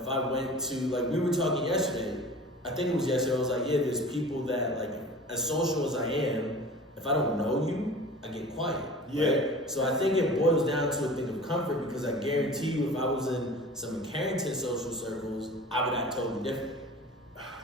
if I went to, like, we were talking yesterday, I think it was yesterday, I was like, yeah, there's people that, like, as social as I am, if I don't know you, I get quiet. Yeah. Right? So I think it boils down to a thing of comfort, because I guarantee you if I was in some Carrington social circles, I would act totally different.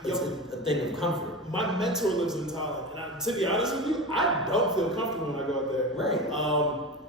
It's a thing of comfort. My mentor lives in Thailand, and to be honest with you, I don't feel comfortable when I go out there. Right.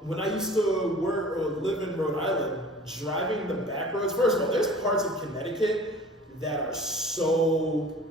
When I used to work or live in Rhode Island, driving the back roads, first of all, there's parts of Connecticut that are so,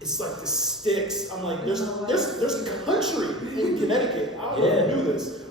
it's like the sticks. I'm like, there's a country in Connecticut, I don't know if you knew this,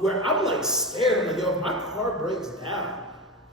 where I'm like scared. I'm like, yo, if my car breaks down,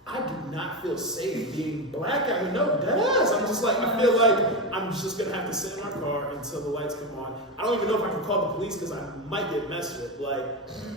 I do not feel safe being black out here. No, dead ass. I'm just like, I feel like I'm just gonna have to sit in my car until the lights come on. I don't even know if I can call the police because I might get messed with. Like,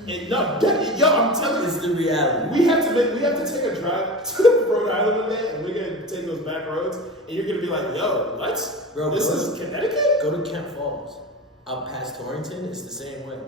and no, I'm telling you, It's the reality. we have to take a drive to Rhode Island one day, and we're gonna take those back roads, and you're gonna be like, yo, what? Bro, this is Connecticut? Go to Kent Falls. Out past Torrington, it's the same way.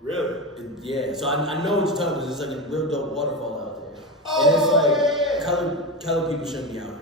Really? Yeah, so I know what you're talking about. There's like a real dope waterfall out there. Oh, and it's like, yeah. colored people shouldn't be out here.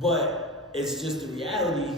But it's just the reality.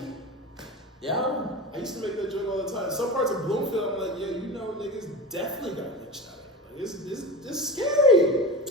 Yeah. I used to make that joke all the time. Some parts of Bloomfield, I'm like, yeah, you know, niggas definitely got lynched out here. Like, it's scary.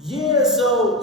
Yeah, so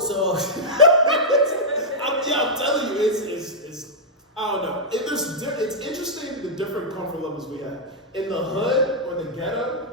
I'm telling you, it's I don't know. It's interesting the different comfort levels we have. In the hood or the ghetto,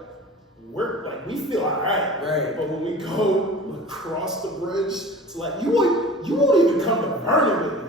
we feel alright. Right. But when we go across the bridge, it's like you won't even come to Vernon with me.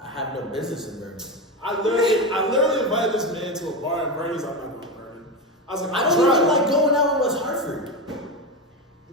I have no business in Vernon. I literally invited this man to a bar in Vernon. He's like, I'm not going to Vernon. I was like, I don't even like going out in West Hartford.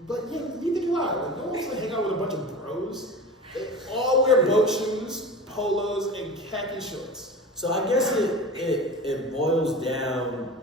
But yeah, you think why? Like, no one wants to hang out with a bunch of bros. They all wear boat shoes, polos, and khaki shorts. So I guess it boils down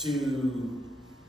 to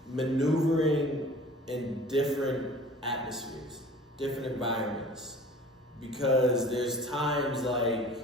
maneuvering in different atmospheres, different environments. Because there's times like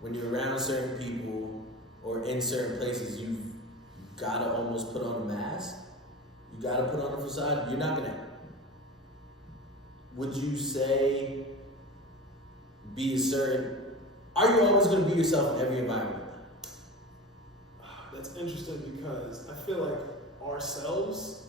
when you're around certain people or in certain places, you've got to almost put on a mask. You got to put on a facade. You're not going to. Would you say be a certain? Are you always going to be yourself in every environment? That's interesting because I feel like ourselves,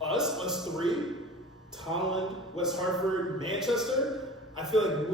us three, Tolland, West Hartford, Manchester, I feel like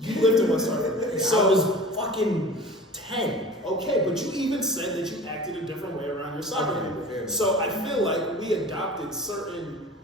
you lived in West Hartford. So I was fucking 10. Okay, but you even said that you acted a different way around your soccer people. Fair. So I feel like we adopted certain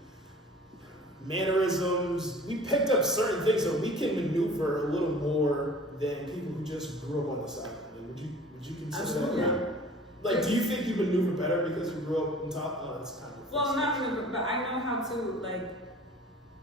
mannerisms. We picked up certain things so we can maneuver a little more than people who just grew up on the side. Would you consider Absolutely. that? Like, do you think you maneuver better because you grew up on top? Oh, that's kind of Well, not maneuver, but I know how to, like,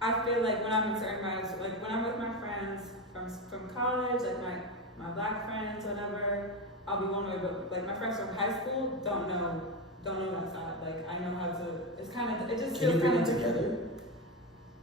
I feel like when I'm in certain environments, like when I'm with my friends from college, like my black friends, whatever, I'll be one way, but like my friends from high school don't know that side. Like I know how to. It's kind of it just Can you feels bring kind it of together?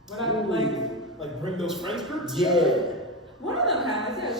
What I like. bring those friends groups? Yeah. One of them has, yeah.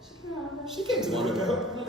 She came on that. She came to the One of them. cookout. One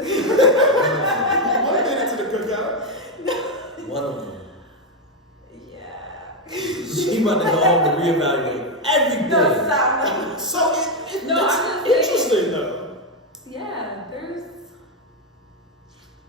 made it to the cookout. One of them. Yeah. She about to go home and reevaluate everything. No, stop. So it's I'm just interesting though. Yeah, there's.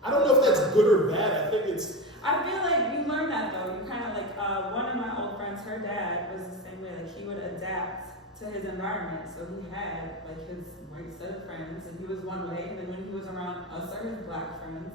I don't know if that's good or bad. I think it's. I feel like you learn that though. You kind of like one of my old friends. Her dad was the same way. Like he would adapt to his environment. So he had like his white set of friends, and he was one way. And then when he was around us or his black friends,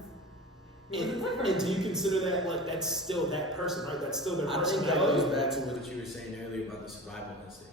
he was different. And do you consider that like that's still that person, right? That's still their I think that personality. goes back to what you were saying earlier about the survival instinct.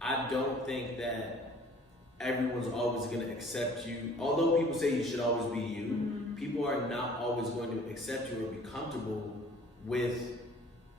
I don't think that everyone's always going to accept you. Although people say you should always be you, people are not always going to accept you or be comfortable with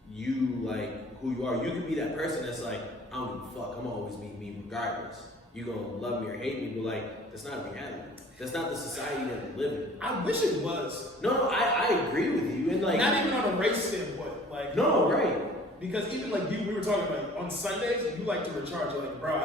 you, like who you are. You can be that person that's like, I don't give a fuck, I'm gonna always be me regardless. You gonna love me or hate me, but like that's not reality. That's not the society that we live in. I wish it was. No, I agree with you. And like, not even on a race standpoint. Like, no, right. Because even like we were talking about on Sundays, you like to recharge. You're like, bro,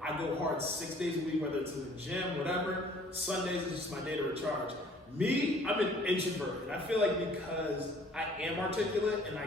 I go hard 6 days a week, whether it's in the gym, whatever. Sundays is just my day to recharge. Me, I'm an introvert. And I feel like because I am articulate and I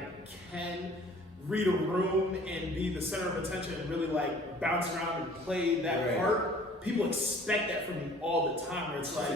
can read a room and be the center of attention and really like bounce around and play that part, people expect that from me all the time. Where it's like,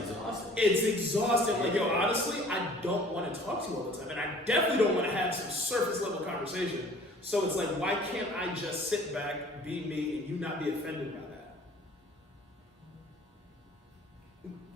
it's exhausting. Like, yo, honestly, I don't want to talk to you all the time. And I definitely don't want to have some surface level conversation. So it's like, why can't I just sit back, be me, and you not be offended by that?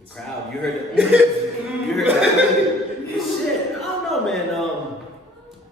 The crowd, you heard it. You heard that. Shit, I don't know, man. I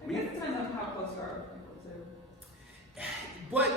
guess it depends on how close you are with people too. But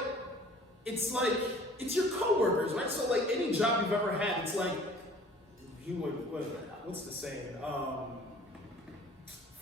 it's like, it's your coworkers, right? So like any job you've ever had, it's like, what's the saying?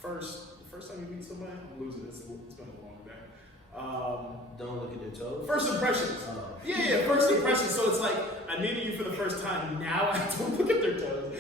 First time you meet somebody, I'm losing this. It's been a long day. Don't look at their toes. First impressions. Yeah, first impressions. So it's like, I'm meeting you for the first time. Now I don't look at their toes.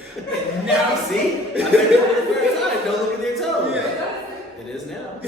Now, see? I met you for the first time. Don't look at their toes. Yeah. It is now.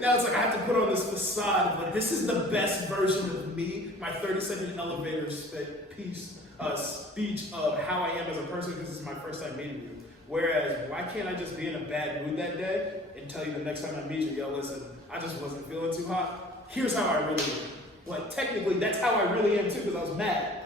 Now it's like I have to put on this facade of like, this is the best version of me. My 30-second elevator speech of how I am as a person because it's my first time meeting you. Whereas, why can't I just be in a bad mood that day and tell you the next time I meet you, yo, listen, I just wasn't feeling too hot. Here's how I really am. But technically, that's how I really am too because I was mad.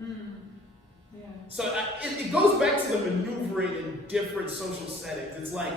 Yeah. So it goes back to the maneuvering in different social settings. It's like,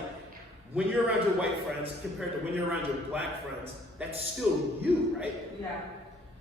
when you're around your white friends compared to when you're around your black friends, that's still you, right? Yeah.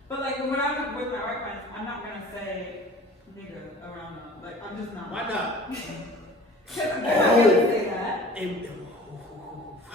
But like when I'm with my white friends, I'm not gonna say nigga around them. Like I'm just not. Why not? Because I'm not gonna say that. And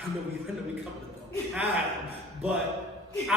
I know we coming to the time, but I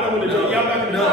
don't want to do it. Y'all not gonna No.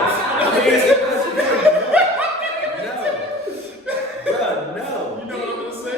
You know what I'm gonna say?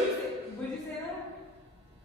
Would you say that?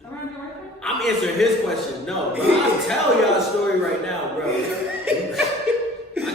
Around your white friends? I'm answering his question. No, bro. I'll tell y'all a story right now, bro. I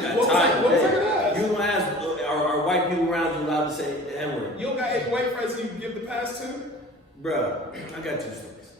got time. What was I gonna ask? You gonna ask, are white people around you allowed to say the N-word? You don't got any white friends you give the pass to? Bro, I got two stories.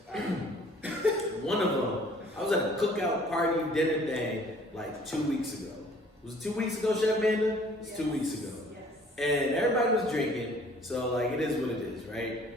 One of them, I was at a cookout party dinner thing like 2 weeks ago. Was it 2 weeks ago, Chef Amanda? It's 2 weeks ago. Yes. And everybody was drinking, so like it is what it is, right?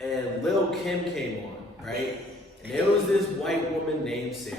And Lil Kim came on, right? And there was this white woman named Sarah,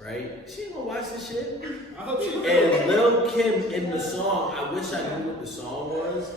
right? She ain't gonna watch this shit. I hope she And Lil Kim in the song, I wish I knew what the song was,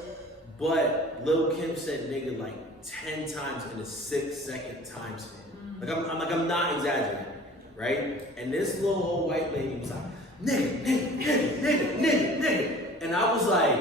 but Lil Kim said nigga like 10 times in a 6-second time span. I'm not exaggerating, right? And this little old white lady was like, nigga, nigga, nigga, nigga, nigga, nigga. And I was like,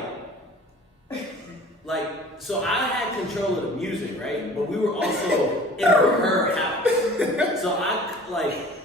so I had control of the music, right? But we were also in her house. So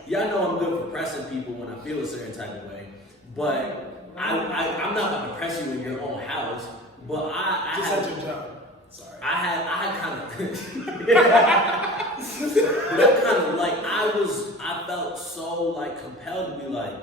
y'all know I'm good for pressing people when I feel a certain type of way. But I'm not about to press you in your own house. But I just had at your job. Sorry. I had kind of, that kind of like I felt so like compelled to be like,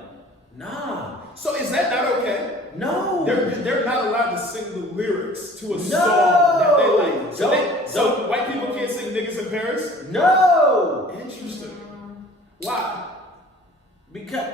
nah. So is that not okay? No. They're not allowed to sing the lyrics to a No. song that they like. So Don't. white people can't sing niggas in Paris? No. Interesting. Why? Because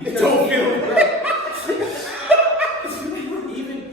Because don't feel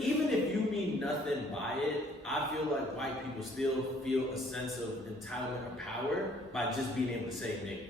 even if you mean nothing by it, I feel like white people still feel a sense of entitlement or power by just being able to say nigga,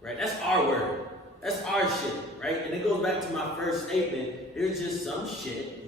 right? That's our word. That's our shit, right? And it goes back to my first statement. There's just some shit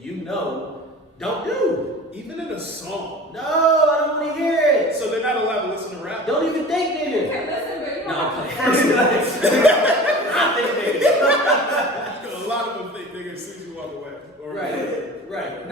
don't do. even in a song. No, I don't want to hear it. So they're not allowed to listen to rap. Don't even think nigga. Okay, listen, but you No, don't I'm have playing. I'm thinking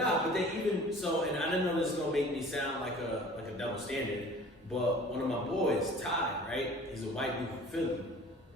nah, but they even so, and I didn't know this is gonna make me sound like a double standard, but one of my boys, Ty, right? He's a white dude from Philly,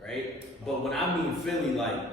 right? But when I mean Philly, like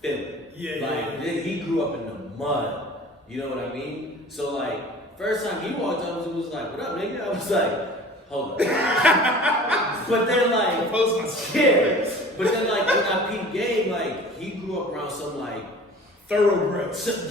Philly, he grew up in the mud. You know what I mean? So like, first time he walked up, it was like, "What up, nigga?" I was like, "Hold up." But then like, But then like when I peeped game, like he grew up around some like thoroughbreds. Some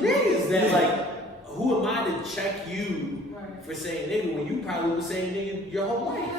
niggas that like, who am I to check you for saying nigga when you probably was saying nigga your whole life?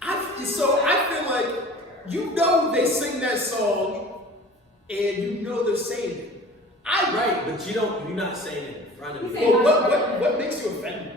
I feel like they sing that song and they're saying it. But you're not saying it in front of me. Well, what makes you offended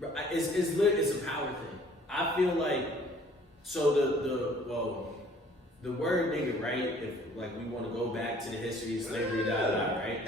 by it? It's a power thing. I feel like the word nigga, right? If like we want to go back to the history of slavery, right?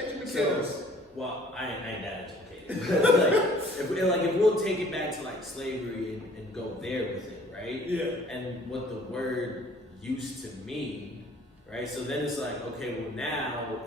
Well, I ain't that educated. like if we'll take it back to like slavery and go there with it, right? Yeah. And what the word used to mean, right? So then it's like, okay, well now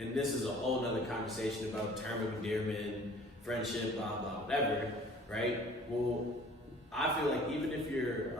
and this is a whole nother conversation about term of endearment, friendship, blah, blah, whatever, right? Well, I feel like even if your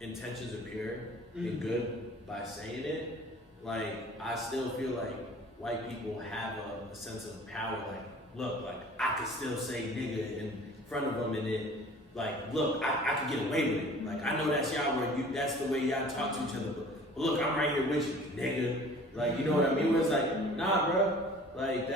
intentions are pure and good by saying it, like, I still feel like white people have a sense of power, like, look, like, I could still say nigga in front of them and it, like, look, I could get away with it. Like, I know that's y'all word, that's the way y'all talk to each other, but look, I'm right here with you, nigga. Like, you know what I mean? Where it's like, nah, bro. Like,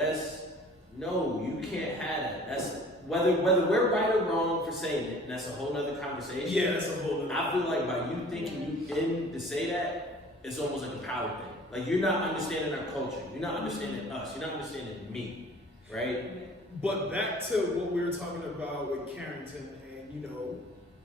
no, you can't have that. That's, whether we're right or wrong for saying it, and that's a whole nother conversation. Yeah, that's a whole other. I feel like by you thinking you in to say that, it's almost like a power thing. Like, you're not understanding our culture. You're not understanding us. You're not understanding me, right? But back to what we were talking about with Carrington and,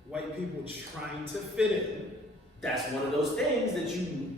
white people trying to fit in. That's one of those things that you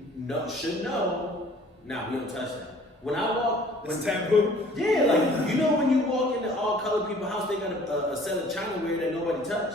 should know. Nah, we don't touch that. When I walk, It's taboo. Yeah, like when you walk into all colored people's house, they got a set of chinaware that nobody touch,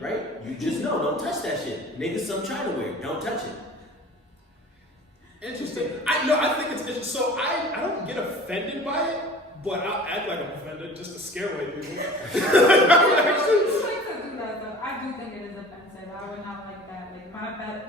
right? You just know, don't touch that shit. Niggas, some chinaware, don't touch it. Interesting. I think it's interesting. So I don't get offended by it, but I'll act like I'm offended just to scare white people. I do think it is offensive. I would not like that. Like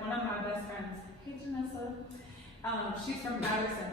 one of my best friends, hey Janessa. She's from Patterson.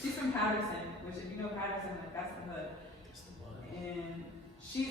She's from Patterson, which if you know Patterson, like that's the hood. And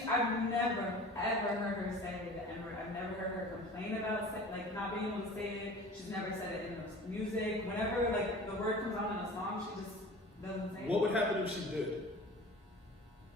I've never ever heard her say the N-word. I've never heard her complain about like not being able to say it. She's never said it in the music. Whenever like the word comes out in a song, she just doesn't say it. What would happen if she did?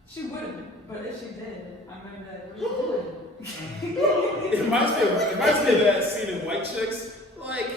She wouldn't, but if she did, I'm gonna be like, what are you doing? It reminds me of that scene in White Chicks. Like,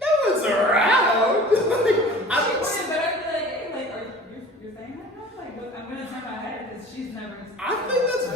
no one's around. But I'd be like, hey, you're saying that? No, like, look, I'm gonna turn my head because she's never. I think that's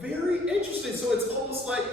very interesting. So it's almost like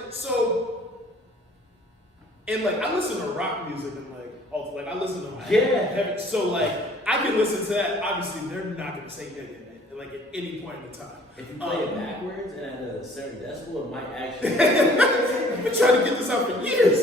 and like I listen to rock music and like I listen to heavy. So like I can listen to that. Obviously, they're not gonna say nigga like at any point in time. If you play it backwards and at a certain decibel, it might actually. I've been trying to get this out for years.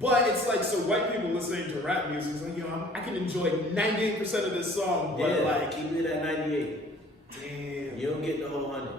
But it's like, so white people listening to rap music, it's like, I can enjoy 98% of this song, but like, keep it at 98. Damn. You don't get the whole 100.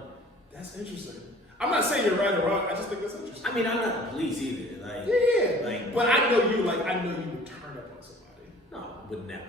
That's interesting. I'm not saying you're right or wrong, I just think that's interesting. I mean, I'm not the police either. Like, yeah. Like, but I know you would turn up on somebody. No, would never.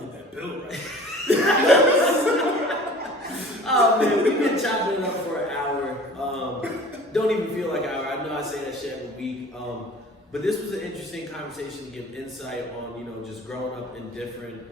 Get that bill right. Oh man, we've been chopping it up for an hour. Don't even feel like an hour. I know I say that shit every week. But this was an interesting conversation to give insight on, just growing up in different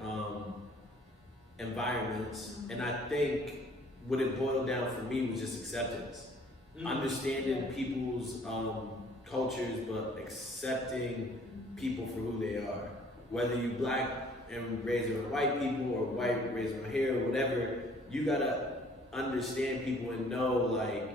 environments. And I think what it boiled down for me was just acceptance. Understanding people's cultures, but accepting people for who they are. Whether you black and raised around white people or white raised around here or whatever, you gotta understand people and know like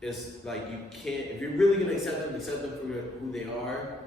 it's like you can't, if you're really gonna accept them for who they are,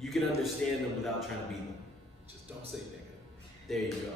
you can understand them without trying to be them. Just don't say nigga. There you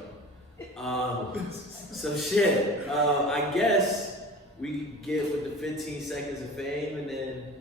go. So shit, I guess we could get with the 15 seconds of fame and then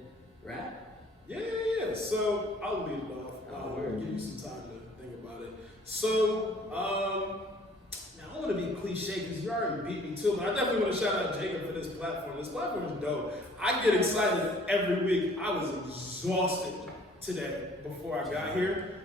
wrap. Yeah. So I'll lead it off. Give you some time to think about it. So, now I don't want to be cliche because you already beat me too, but I definitely want to shout out Jacob for this platform. This platform is dope. I get excited every week. I was exhausted today before I got here.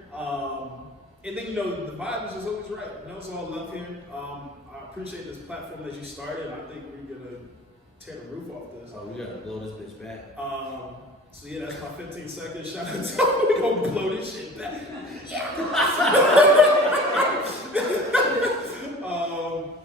And then, the vibe is just always right. It's all love here. I appreciate this platform that you started. I think we're going to tear the roof off this. Oh, we got to blow this bitch back. So yeah, that's my 15 seconds. Shout out to we're gonna blow this shit back.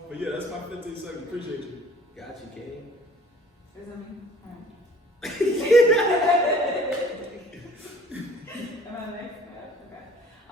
But yeah, that's my 15 seconds. Appreciate you. Got you, Katie. Is it me? Alright. Am I next? Okay. I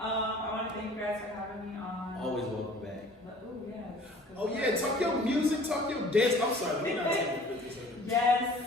want to thank you guys for having me on. Always welcome back. Oh, yes. Oh yeah, talk your music, talk your dance. I'm sorry, we're not taking 50 seconds. Yes.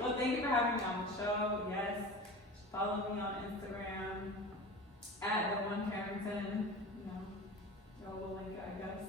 Well, thank you for having me on the show. Yes. Follow me on Instagram at the one Carrington. Y'all will link it, I guess.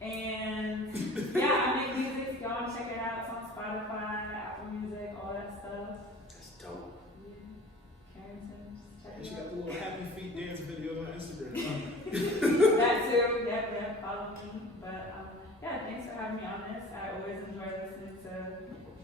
And yeah, I make music. If y'all want to check it out, it's on Spotify, Apple Music, all that stuff. That's dope. Yeah. Carrington, just check And she it got out. the little happy feet dance videos on Instagram. That too. Yep. Follow me. But yeah, thanks for having me on this. I always enjoy listening to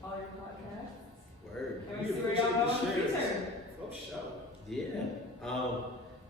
all your podcasts. Word. And we We see where appreciate y'all the go in the shares. future. Oh, show. Yeah.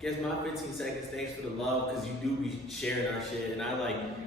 Guess my 15 seconds, thanks for the love, because you do be sharing our shit. And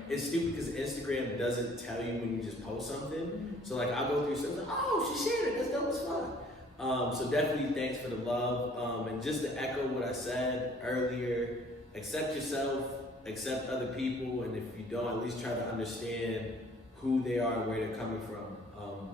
it's stupid because Instagram doesn't tell you when you just post something. So I'll go through stuff, oh, she shared it, that's dope as fuck. So definitely thanks for the love. And just to echo what I said earlier, accept yourself, accept other people, and if you don't, at least try to understand who they are and where they're coming from.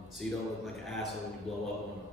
So you don't look like an asshole when you blow up on them.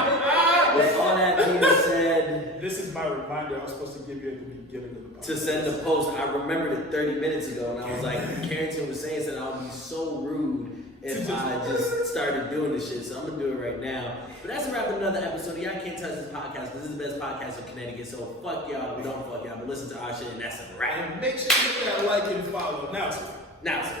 With all that being said, This is my reminder I was supposed to give you at the beginning of the podcast. to send the post, I remembered it 30 minutes ago, and I was like, Carrington was saying that I would be so rude if I just started doing this shit, so I'm gonna do it right now. But that's a wrap of another episode. Y'all can't touch this podcast because this is the best podcast in Connecticut, so fuck y'all, we don't fuck y'all, but listen to our shit, and that's a wrap. And make sure you hit that like and follow. Now it's Now it's a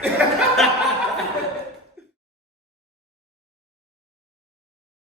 wrap.